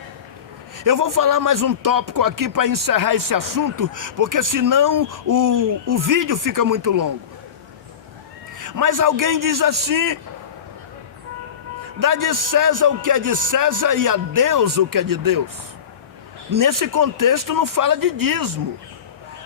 Eu vou falar mais um tópico aqui para encerrar esse assunto, porque senão o vídeo fica muito longo. Mas alguém diz assim: dá de César o que é de César e a Deus o que é de Deus. Nesse contexto não fala de dízimo,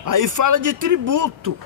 aí fala de tributo.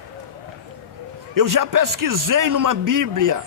Eu já pesquisei numa Bíblia,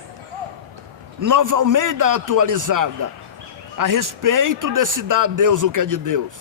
Nova Almeida atualizada, a respeito desse dar a Deus o que é de Deus.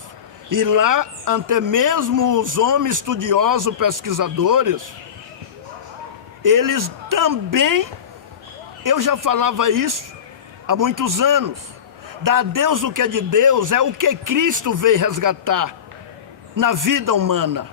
E lá, até mesmo os homens estudiosos, pesquisadores, eles também, eu já falava isso há muitos anos, dar a Deus o que é de Deus é o que Cristo veio resgatar na vida humana.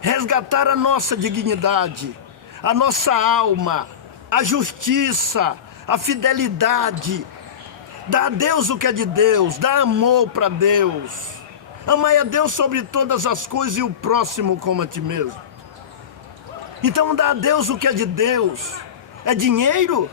Resgatar a nossa dignidade, a nossa alma, a justiça, a fidelidade. Dar a Deus o que é de Deus, dar amor para Deus. Amai a Deus sobre todas as coisas e o próximo como a ti mesmo. Então dar a Deus o que é de Deus é dinheiro?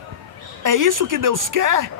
É isso que Deus quer?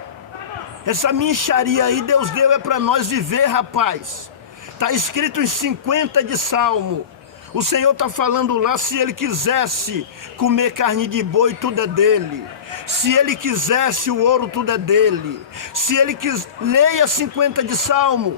Essa mixaria aí Deus deu é para nós viver, rapaz. Está escrito em 50 de Salmo. O Senhor está falando lá, se Ele quisesse comer carne de boi, tudo é dele. Se Ele quisesse o ouro, tudo é dele. Se Ele quis, leia 50 de Salmo.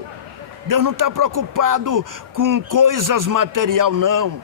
Deus não está preocupado com coisas material, não.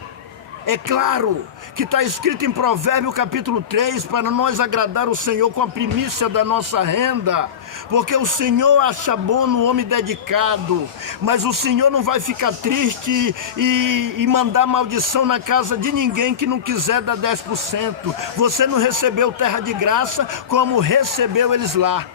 É claro que está escrito em Provérbio capítulo 3, para nós agradar o Senhor com a primícia da nossa renda, porque o Senhor acha bom no homem dedicado, mas o Senhor não vai ficar triste e mandar maldição na casa de ninguém que não quiser dar 10%. Você não recebeu terra de graça como recebeu eles lá.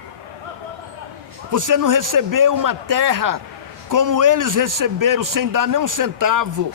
Você não recebeu uma terra como eles receberam, sem dar nem um centavo.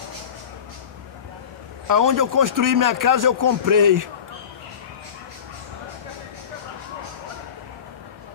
Aonde eu construí minha casa, eu comprei.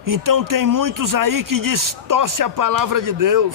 Então tem muitos aí que distorcem a palavra de Deus.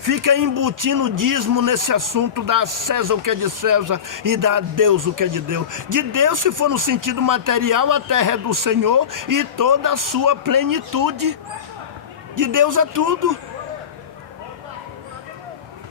Fica embutindo dízimo nesse assunto, dá a César o que é de César e dá a Deus o que é de Deus. De Deus, se for no sentido material, a terra é do Senhor e toda a sua plenitude. De Deus é tudo.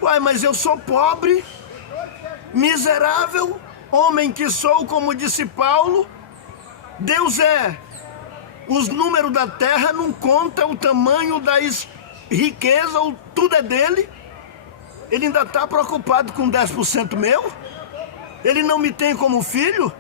Uai, mas eu sou pobre, miserável, homem que sou, como disse Paulo. Deus é. Os números da terra não contam o tamanho da riqueza, tudo é dele. Ele ainda está preocupado com 10% meu? Ele não me tem como filho?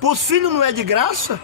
Pois filho não é de graça?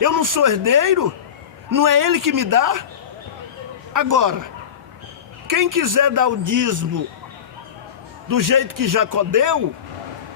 Eu não sou herdeiro? Não é ele que me dá? Agora, quem quiser dar o dízimo do jeito que Jacó deu,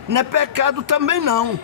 não é pecado também não.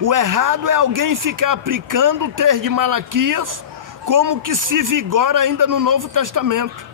O errado é alguém ficar aplicando o texto de Malaquias como que se vigora ainda no Novo Testamento.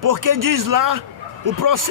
Porque diz lá,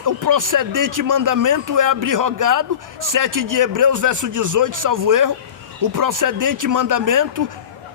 o procedente mandamento é abrogado, 7 de Hebreus, verso 18, salvo erro. O procedente mandamento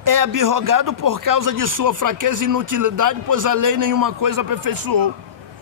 é abrogado por causa de sua fraqueza e inutilidade, pois a lei nenhuma coisa aperfeiçoou.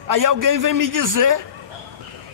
Aí alguém vem me dizer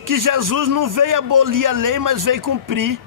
que Jesus não veio abolir a lei, mas veio cumprir.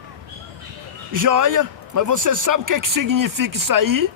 Joia, mas você sabe o que significa isso aí?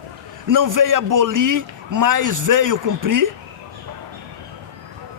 Não veio abolir, mas veio cumprir?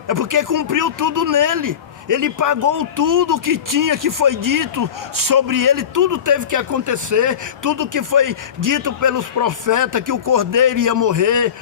É porque cumpriu tudo nele. Ele pagou tudo que tinha, que foi dito sobre ele. Tudo teve que acontecer. Tudo que foi dito pelos profetas, que o cordeiro ia morrer.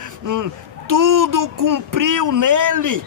Tudo cumpriu nele.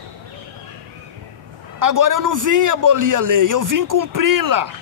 Agora eu não vim abolir a lei, eu vim cumpri-la.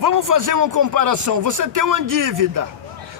Vamos fazer uma comparação. Você tem uma dívida,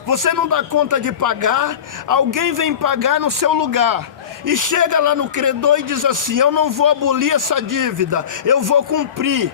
você não dá conta de pagar, alguém vem pagar no seu lugar. E chega lá no credor e diz assim: eu não vou abolir essa dívida, eu vou cumprir.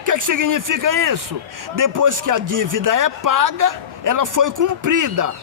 O que significa isso? Depois que a dívida é paga, ela foi cumprida.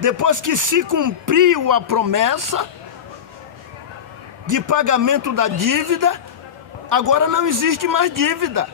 Depois que se cumpriu a promessa de pagamento da dívida, agora não existe mais dívida.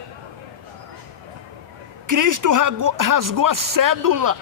Cristo rasgou a cédula.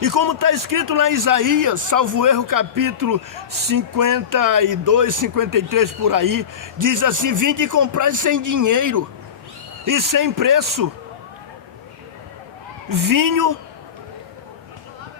E como está escrito lá em Isaías, salvo erro, capítulo 52, 53 por aí, diz assim: vinde e comprai sem dinheiro e sem preço vinho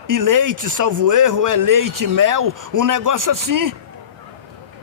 e leite, salvo erro, é leite e mel, um negócio assim.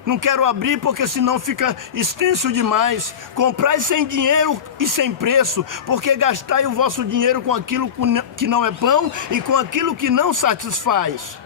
Não quero abrir porque senão fica extenso demais. Comprai sem dinheiro e sem preço, porque gastai o vosso dinheiro com aquilo que não é pão e com aquilo que não satisfaz.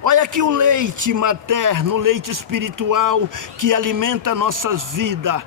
Olha aqui o leite materno, o leite espiritual que alimenta nossas vidas.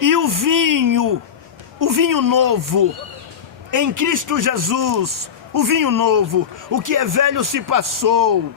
E o vinho novo, em Cristo Jesus, o vinho novo, o que é velho se passou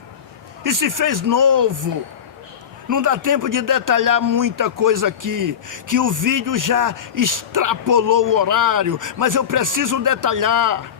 e se fez novo. Não dá tempo de detalhar muita coisa aqui, que o vídeo já extrapolou o horário, mas eu preciso detalhar.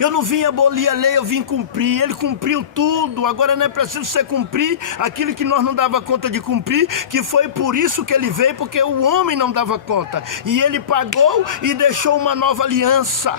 Eu não vim abolir a lei, eu vim cumprir. Ele cumpriu tudo, agora não é preciso você cumprir aquilo que nós não dava conta de cumprir, que foi por isso que ele veio, porque o homem não dava conta. E ele pagou e deixou uma nova aliança.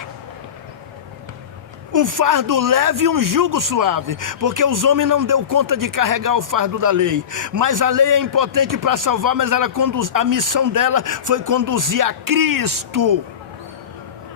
Um fardo leve e um jugo suave, porque os homens não deu conta de carregar o fardo da lei. Mas a lei é impotente para salvar, mas a missão dela foi conduzir a Cristo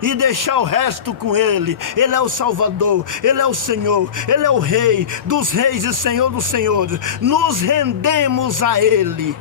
e deixar o resto com Ele. Ele é o Salvador, Ele é o Senhor, Ele é o Rei dos reis e Senhor dos senhores. Nos rendemos a Ele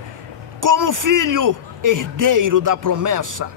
como filho herdeiro da promessa.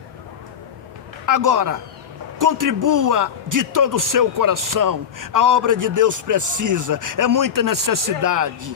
Agora, contribua de todo o seu coração. A obra de Deus precisa, é muita necessidade,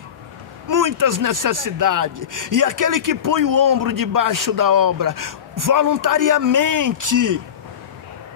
muitas necessidades. E aquele que põe o ombro debaixo da obra, voluntariamente,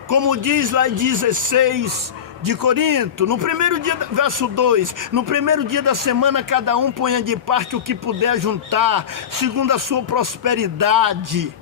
como diz lá em 16 de Corinto, no primeiro dia, verso 2, no primeiro dia da semana, cada um ponha de parte o que puder juntar, segundo a sua prosperidade.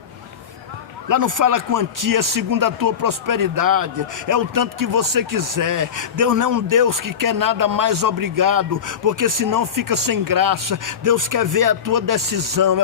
Lá não fala quantia, é segundo a tua prosperidade, é o tanto que você quiser. Deus não é um Deus que quer nada mais obrigado, porque senão fica sem graça. Deus quer ver a tua decisão,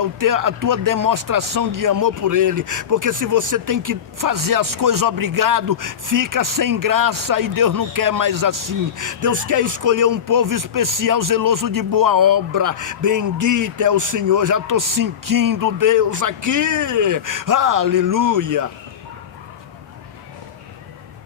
a tua demonstração de amor por Ele, porque se você tem que fazer as coisas obrigado, fica sem graça e Deus não quer mais assim. Deus quer escolher um povo especial, zeloso de boa obra. Bendito é o Senhor, já estou sentindo Deus aqui, aleluia.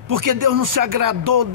Porque Deus não se agradou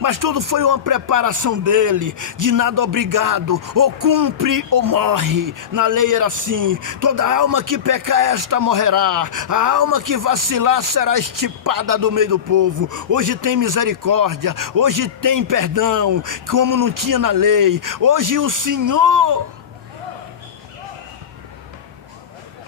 mas tudo foi uma preparação dele, de nada obrigado, ou cumpre ou morre. Na lei era assim: toda alma que pecar esta morrerá, a alma que vacilar será estipada do meio do povo. Hoje tem misericórdia, hoje tem perdão, como não tinha na lei. Hoje o Senhor,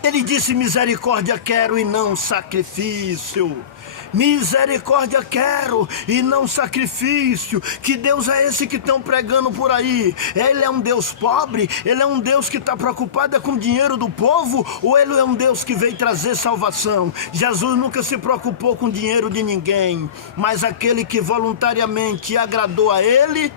Ele disse: misericórdia quero e não sacrifício. Misericórdia quero e não sacrifício. Que Deus é esse que estão pregando por aí? Ele é um Deus pobre? Ele é um Deus que está preocupado com o dinheiro do povo? Ou Ele é um Deus que veio trazer salvação? Jesus nunca se preocupou com o dinheiro de ninguém, mas aquele que voluntariamente agradou a Ele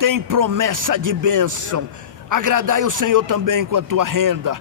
tem promessa de bênção. Agradai o Senhor também com a tua renda.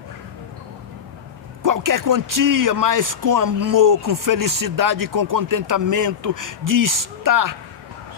Qualquer quantia, mas com amor, com felicidade, com contentamento de estar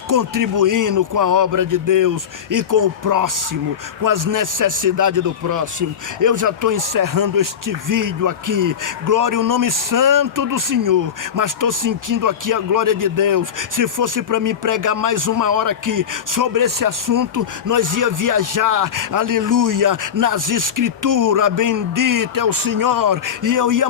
contribuindo com a obra de Deus e com o próximo, com as necessidades do próximo. Eu já estou encerrando este vídeo aqui. Glória ao nome santo do Senhor, mas estou sentindo aqui a glória de Deus. Se fosse para me pregar mais uma hora aqui sobre esse assunto, nós ia viajar, aleluia, nas escrituras. Bendito é o Senhor. E eu ia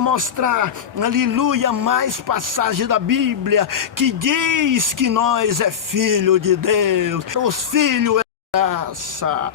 mostrar, aleluia, mais passagem da Bíblia que diz que nós é filho de Deus, os filhos é graça.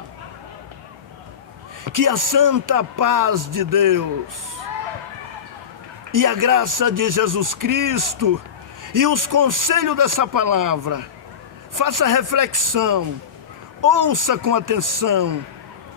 Que a santa paz de Deus e a graça de Jesus Cristo e os conselhos dessa palavra, faça reflexão, ouça com atenção,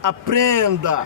aprenda.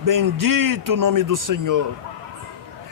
Bendito o nome do Senhor.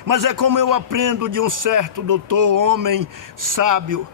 Mas é como eu aprendo de um certo doutor, homem sábio.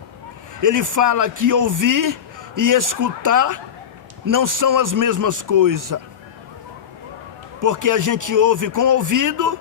Ele fala que ouvir e escutar não são as mesmas coisas. Porque a gente ouve com o ouvido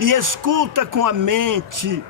e escuta com a mente.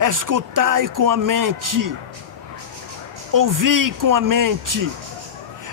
Escutai com a mente, ouvi com a mente.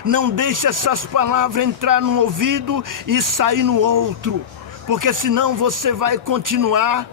Não deixe essas palavras entrar num ouvido e sair no outro, porque senão você vai continuar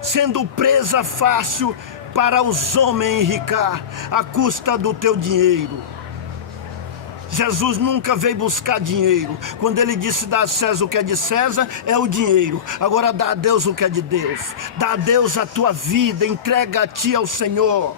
sendo presa fácil para os homens enricar à custa do teu dinheiro. Jesus nunca veio buscar dinheiro. Quando ele disse dá a César o que é de César, é o dinheiro. Agora dá a Deus o que é de Deus. Dá a Deus a tua vida, entrega a ti ao Senhor.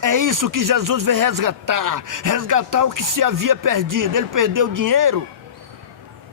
É isso que Jesus veio resgatar. Resgatar o que se havia perdido. Ele perdeu o dinheiro.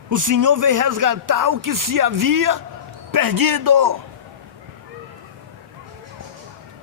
O Senhor veio resgatar o que se havia perdido.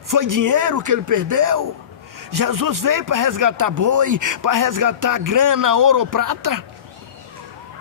Foi dinheiro que ele perdeu? Jesus veio para resgatar boi, para resgatar grana, ouro ou prata?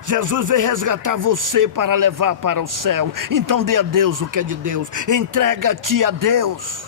Jesus veio resgatar você para levar para o céu. Então dê a Deus o que é de Deus. Entrega-te a Deus.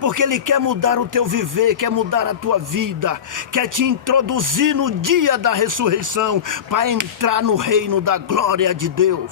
Porque Ele quer mudar o teu viver, quer mudar a tua vida, quer te introduzir no dia da ressurreição, para entrar no reino da glória de Deus.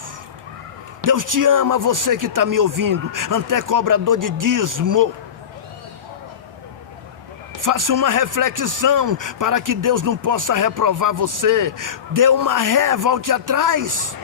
Deus te ama, você que está me ouvindo, até cobrador de dízimo. Faça uma reflexão para que Deus não possa reprovar você. Dê uma ré, volte atrás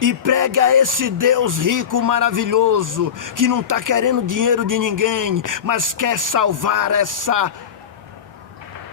e pregue a esse Deus rico, maravilhoso, que não está querendo dinheiro de ninguém, mas quer salvar essa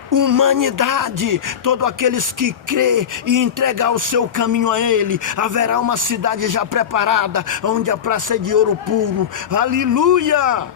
humanidade. Todos aqueles que crê e entregar o seu caminho a Ele, haverá uma cidade já preparada, onde a praça é de ouro puro. Aleluia!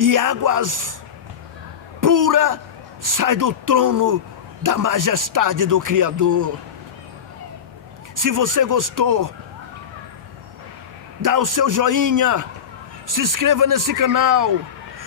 E águas pura sai do trono da majestade do Criador. Se você gostou, dá o seu joinha, se inscreva nesse canal,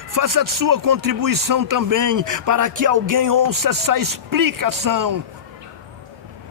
faça a sua contribuição também, para que alguém ouça essa explicação,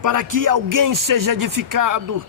para que alguém seja edificado.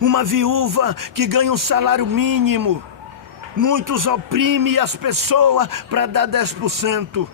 Uma viúva que ganha um salário mínimo, muitos oprimem as pessoas para dar 10%.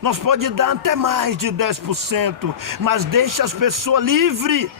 Nós podemos dar até mais de 10%, mas deixa as pessoas livres.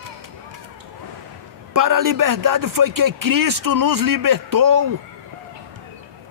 Para a liberdade foi que Cristo nos libertou.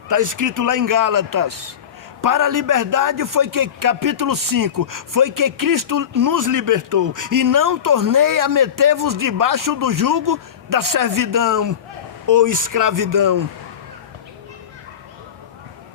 Está escrito lá em Gálatas. Para a liberdade foi que, capítulo 5, foi que Cristo nos libertou. E não tornei a meter-vos debaixo do jugo da servidão ou escravidão.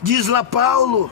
Diz lá Paulo: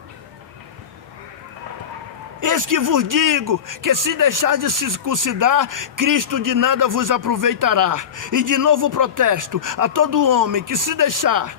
eis que vos digo, que se deixar de circuncidar, Cristo de nada vos aproveitará. E de novo protesto a todo homem que se deixar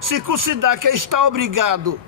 circuncidar, que está obrigado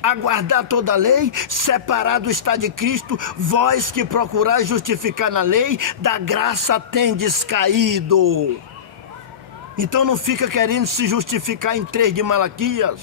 a guardar toda a lei, separado está de Cristo. Vós que procurais justificar na lei, da graça tendes caído. Então não fica querendo se justificar em 3 de Malaquias,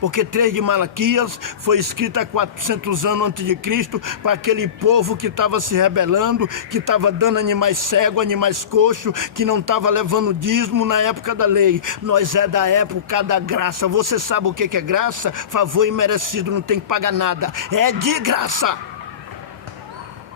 porque 3 de Malaquias foi escrita há 400 anos antes de Cristo, para aquele povo que estava se rebelando, que estava dando animais cegos, animais coxos, que não estava levando dízimo na época da lei. Nós é da época da graça. Você sabe o que é graça? Favor imerecido, não tem que pagar nada, é de graça.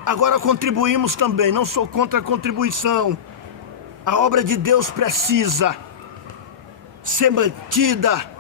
Agora contribuímos também, não sou contra a contribuição. A obra de Deus precisa ser mantida.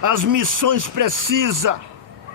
As missões precisam.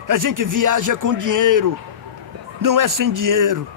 A gente viaja com dinheiro, não é sem dinheiro.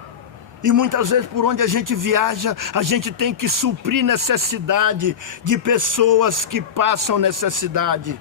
E muitas vezes por onde a gente viaja, a gente tem que suprir necessidade de pessoas que passam necessidade.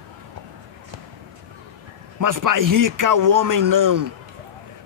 Mas para enricar o homem não.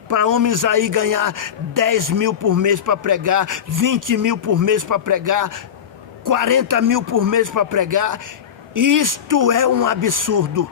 Para homens aí ganhar 10 mil por mês para pregar, 20 mil por mês para pregar, 40 mil por mês para pregar. Isto é um absurdo.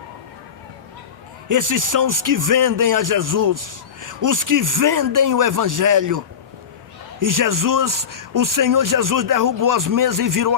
Esses são os que vendem a Jesus, os que vendem o Evangelho. E Jesus, o Senhor Jesus derrubou as mesas e virou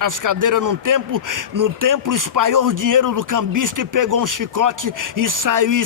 as cadeiras no templo, espalhou o dinheiro do cambista e pegou um chicote e saiu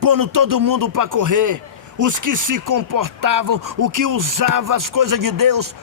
pondo todo mundo para correr. Os que se comportavam, o que usavam as coisas de Deus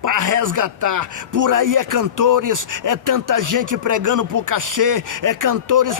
para resgatar. Por aí é cantores, é tanta gente pregando por cachê, é cantores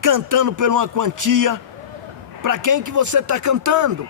cantando por uma quantia. Para quem que você está cantando?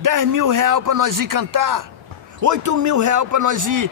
10 mil reais para nós ir cantar, 8 mil reais para nós ir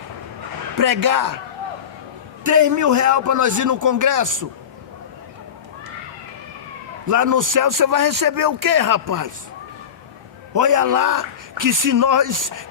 pregar. 3.000 reais para nós ir no congresso. Lá no céu você vai receber o quê, rapaz? Olha lá,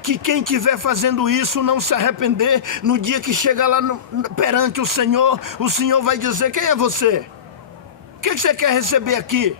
que quem estiver fazendo isso não se arrepender, no dia que chegar lá perante o Senhor vai dizer: quem é você? O que você quer receber aqui?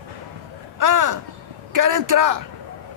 Ah, quero entrar.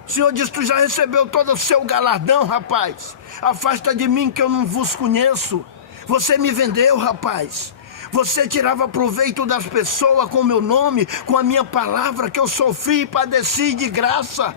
O Senhor diz: tu já recebeu todo o seu galardão, rapaz. Afasta de mim que eu não vos conheço. Você me vendeu, rapaz. Você tirava proveito das pessoas com o meu nome, com a minha palavra, que eu sofri e padeci de graça.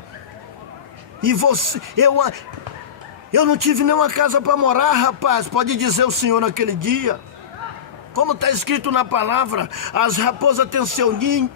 E você, eu não tive nenhuma casa para morar, rapaz. Pode dizer o Senhor naquele dia. Como está escrito na palavra, as raposas têm seu ninho,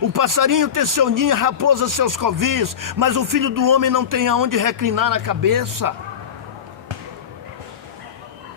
o passarinho tem seu ninho, a raposa seus covis, mas o filho do homem não tem aonde reclinar a cabeça.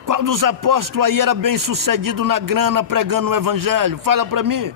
Qual dos apóstolos aí era bem sucedido na grana pregando o evangelho? Fala para mim.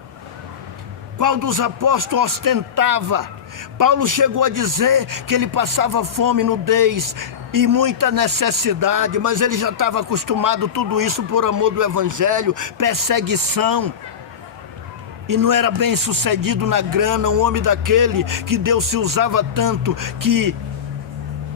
Qual dos apóstolos ostentava? Paulo chegou a dizer que ele passava fome, nudez e muita necessidade, mas ele já estava acostumado a tudo isso por amor do evangelho, perseguição. E não era bem sucedido na grana, um homem daquele que Deus se usava tanto que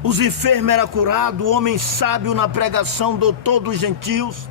os enfermos eram curados, o homem sábio na pregação, doutor dos gentios.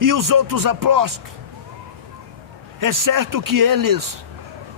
E os outros apóstolos? É certo que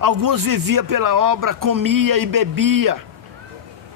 alguns viviam pela obra, comia e bebia.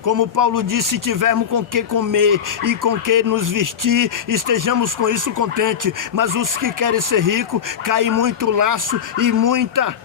Como Paulo disse: se tivermos com que comer e com que nos vestir, estejamos com isso contentes. Mas os que querem ser ricos, caem muito laço e muita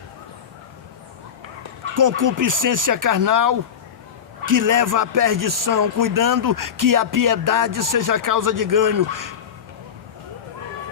concupiscência carnal, que leva à perdição, cuidando que a piedade seja causa de ganho.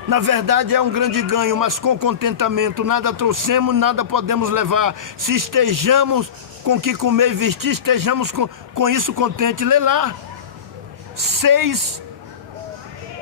Na verdade é um grande ganho, mas com contentamento, nada trouxemos, nada podemos levar. Se estejamos com que comer e vestir, estejamos com isso contente. Lê lá, 6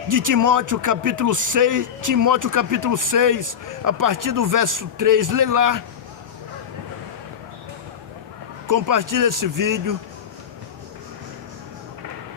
de Timóteo, capítulo 6, Timóteo capítulo 6, a partir do verso 3, lê lá. Compartilha esse vídeo.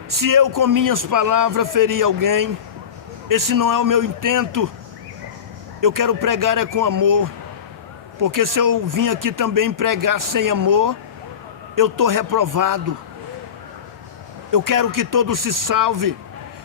Se eu com minhas palavras ferir alguém, esse não é o meu intento. Eu quero pregar com amor. Porque se eu vim aqui também pregar sem amor, eu estou reprovado. Eu quero que todos se salvem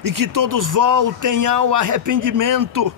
e que todos voltem ao arrependimento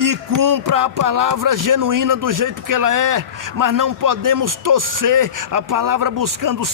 e cumpra a palavra genuína do jeito que ela é. Mas não podemos torcer a palavra buscando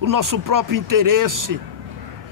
o nosso próprio interesse.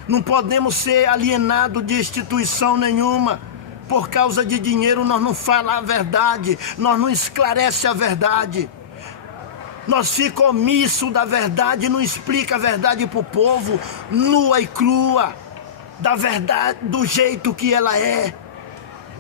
Não podemos ser alienados de instituição nenhuma. Por causa de dinheiro nós não falamos a verdade, nós não esclarecemos a verdade. Nós ficamos omissos da verdade, não explica a verdade para o povo, nua e crua, da verdade, do jeito que ela é.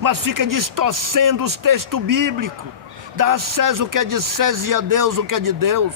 Mas fica distorcendo os textos bíblicos. Dá a César o que é de César e a Deus o que é de Deus.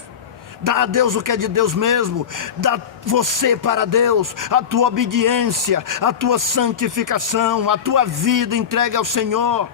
Dá a Deus o que é de Deus mesmo. Dá você para Deus, a tua obediência, a tua santificação, a tua vida entregue ao Senhor.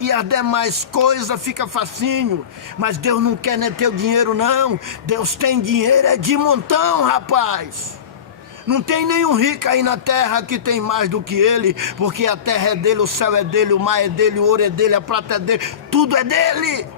E as demais coisas fica facinho. Mas Deus não quer nem teu dinheiro não. Deus tem dinheiro é de montão, rapaz. Não tem nenhum rico aí na terra que tem mais do que ele. Porque a terra é dele, o céu é dele, o mar é dele, o ouro é dele, a prata é dele. Tudo é dele.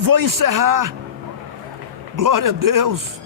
Vou encerrar. Glória a Deus.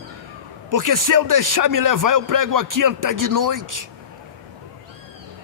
Porque se eu deixar me levar, eu prego aqui até de noite.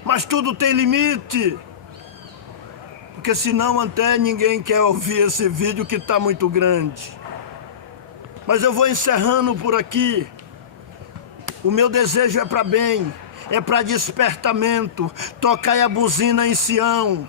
Mas tudo tem limite. Porque senão até ninguém quer ouvir esse vídeo que está muito grande. Mas eu vou encerrando por aqui. O meu desejo é para bem. É para despertamento. Tocai a buzina em Sião.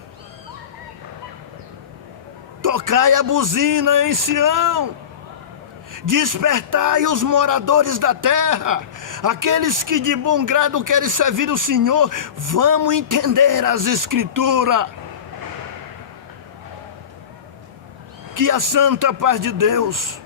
Tocai a buzina em Sião. Despertai os moradores da terra, aqueles que de bom grado querem servir o Senhor. Vamos entender as Escrituras. Que a santa paz de Deus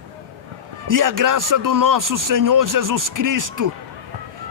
e a graça do nosso Senhor Jesus Cristo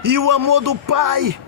e o amor do Pai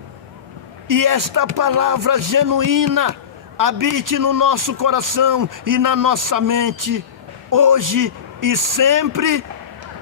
e esta palavra genuína habite no nosso coração e na nossa mente, hoje e sempre.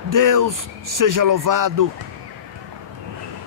Deus seja louvado.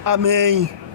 Amém.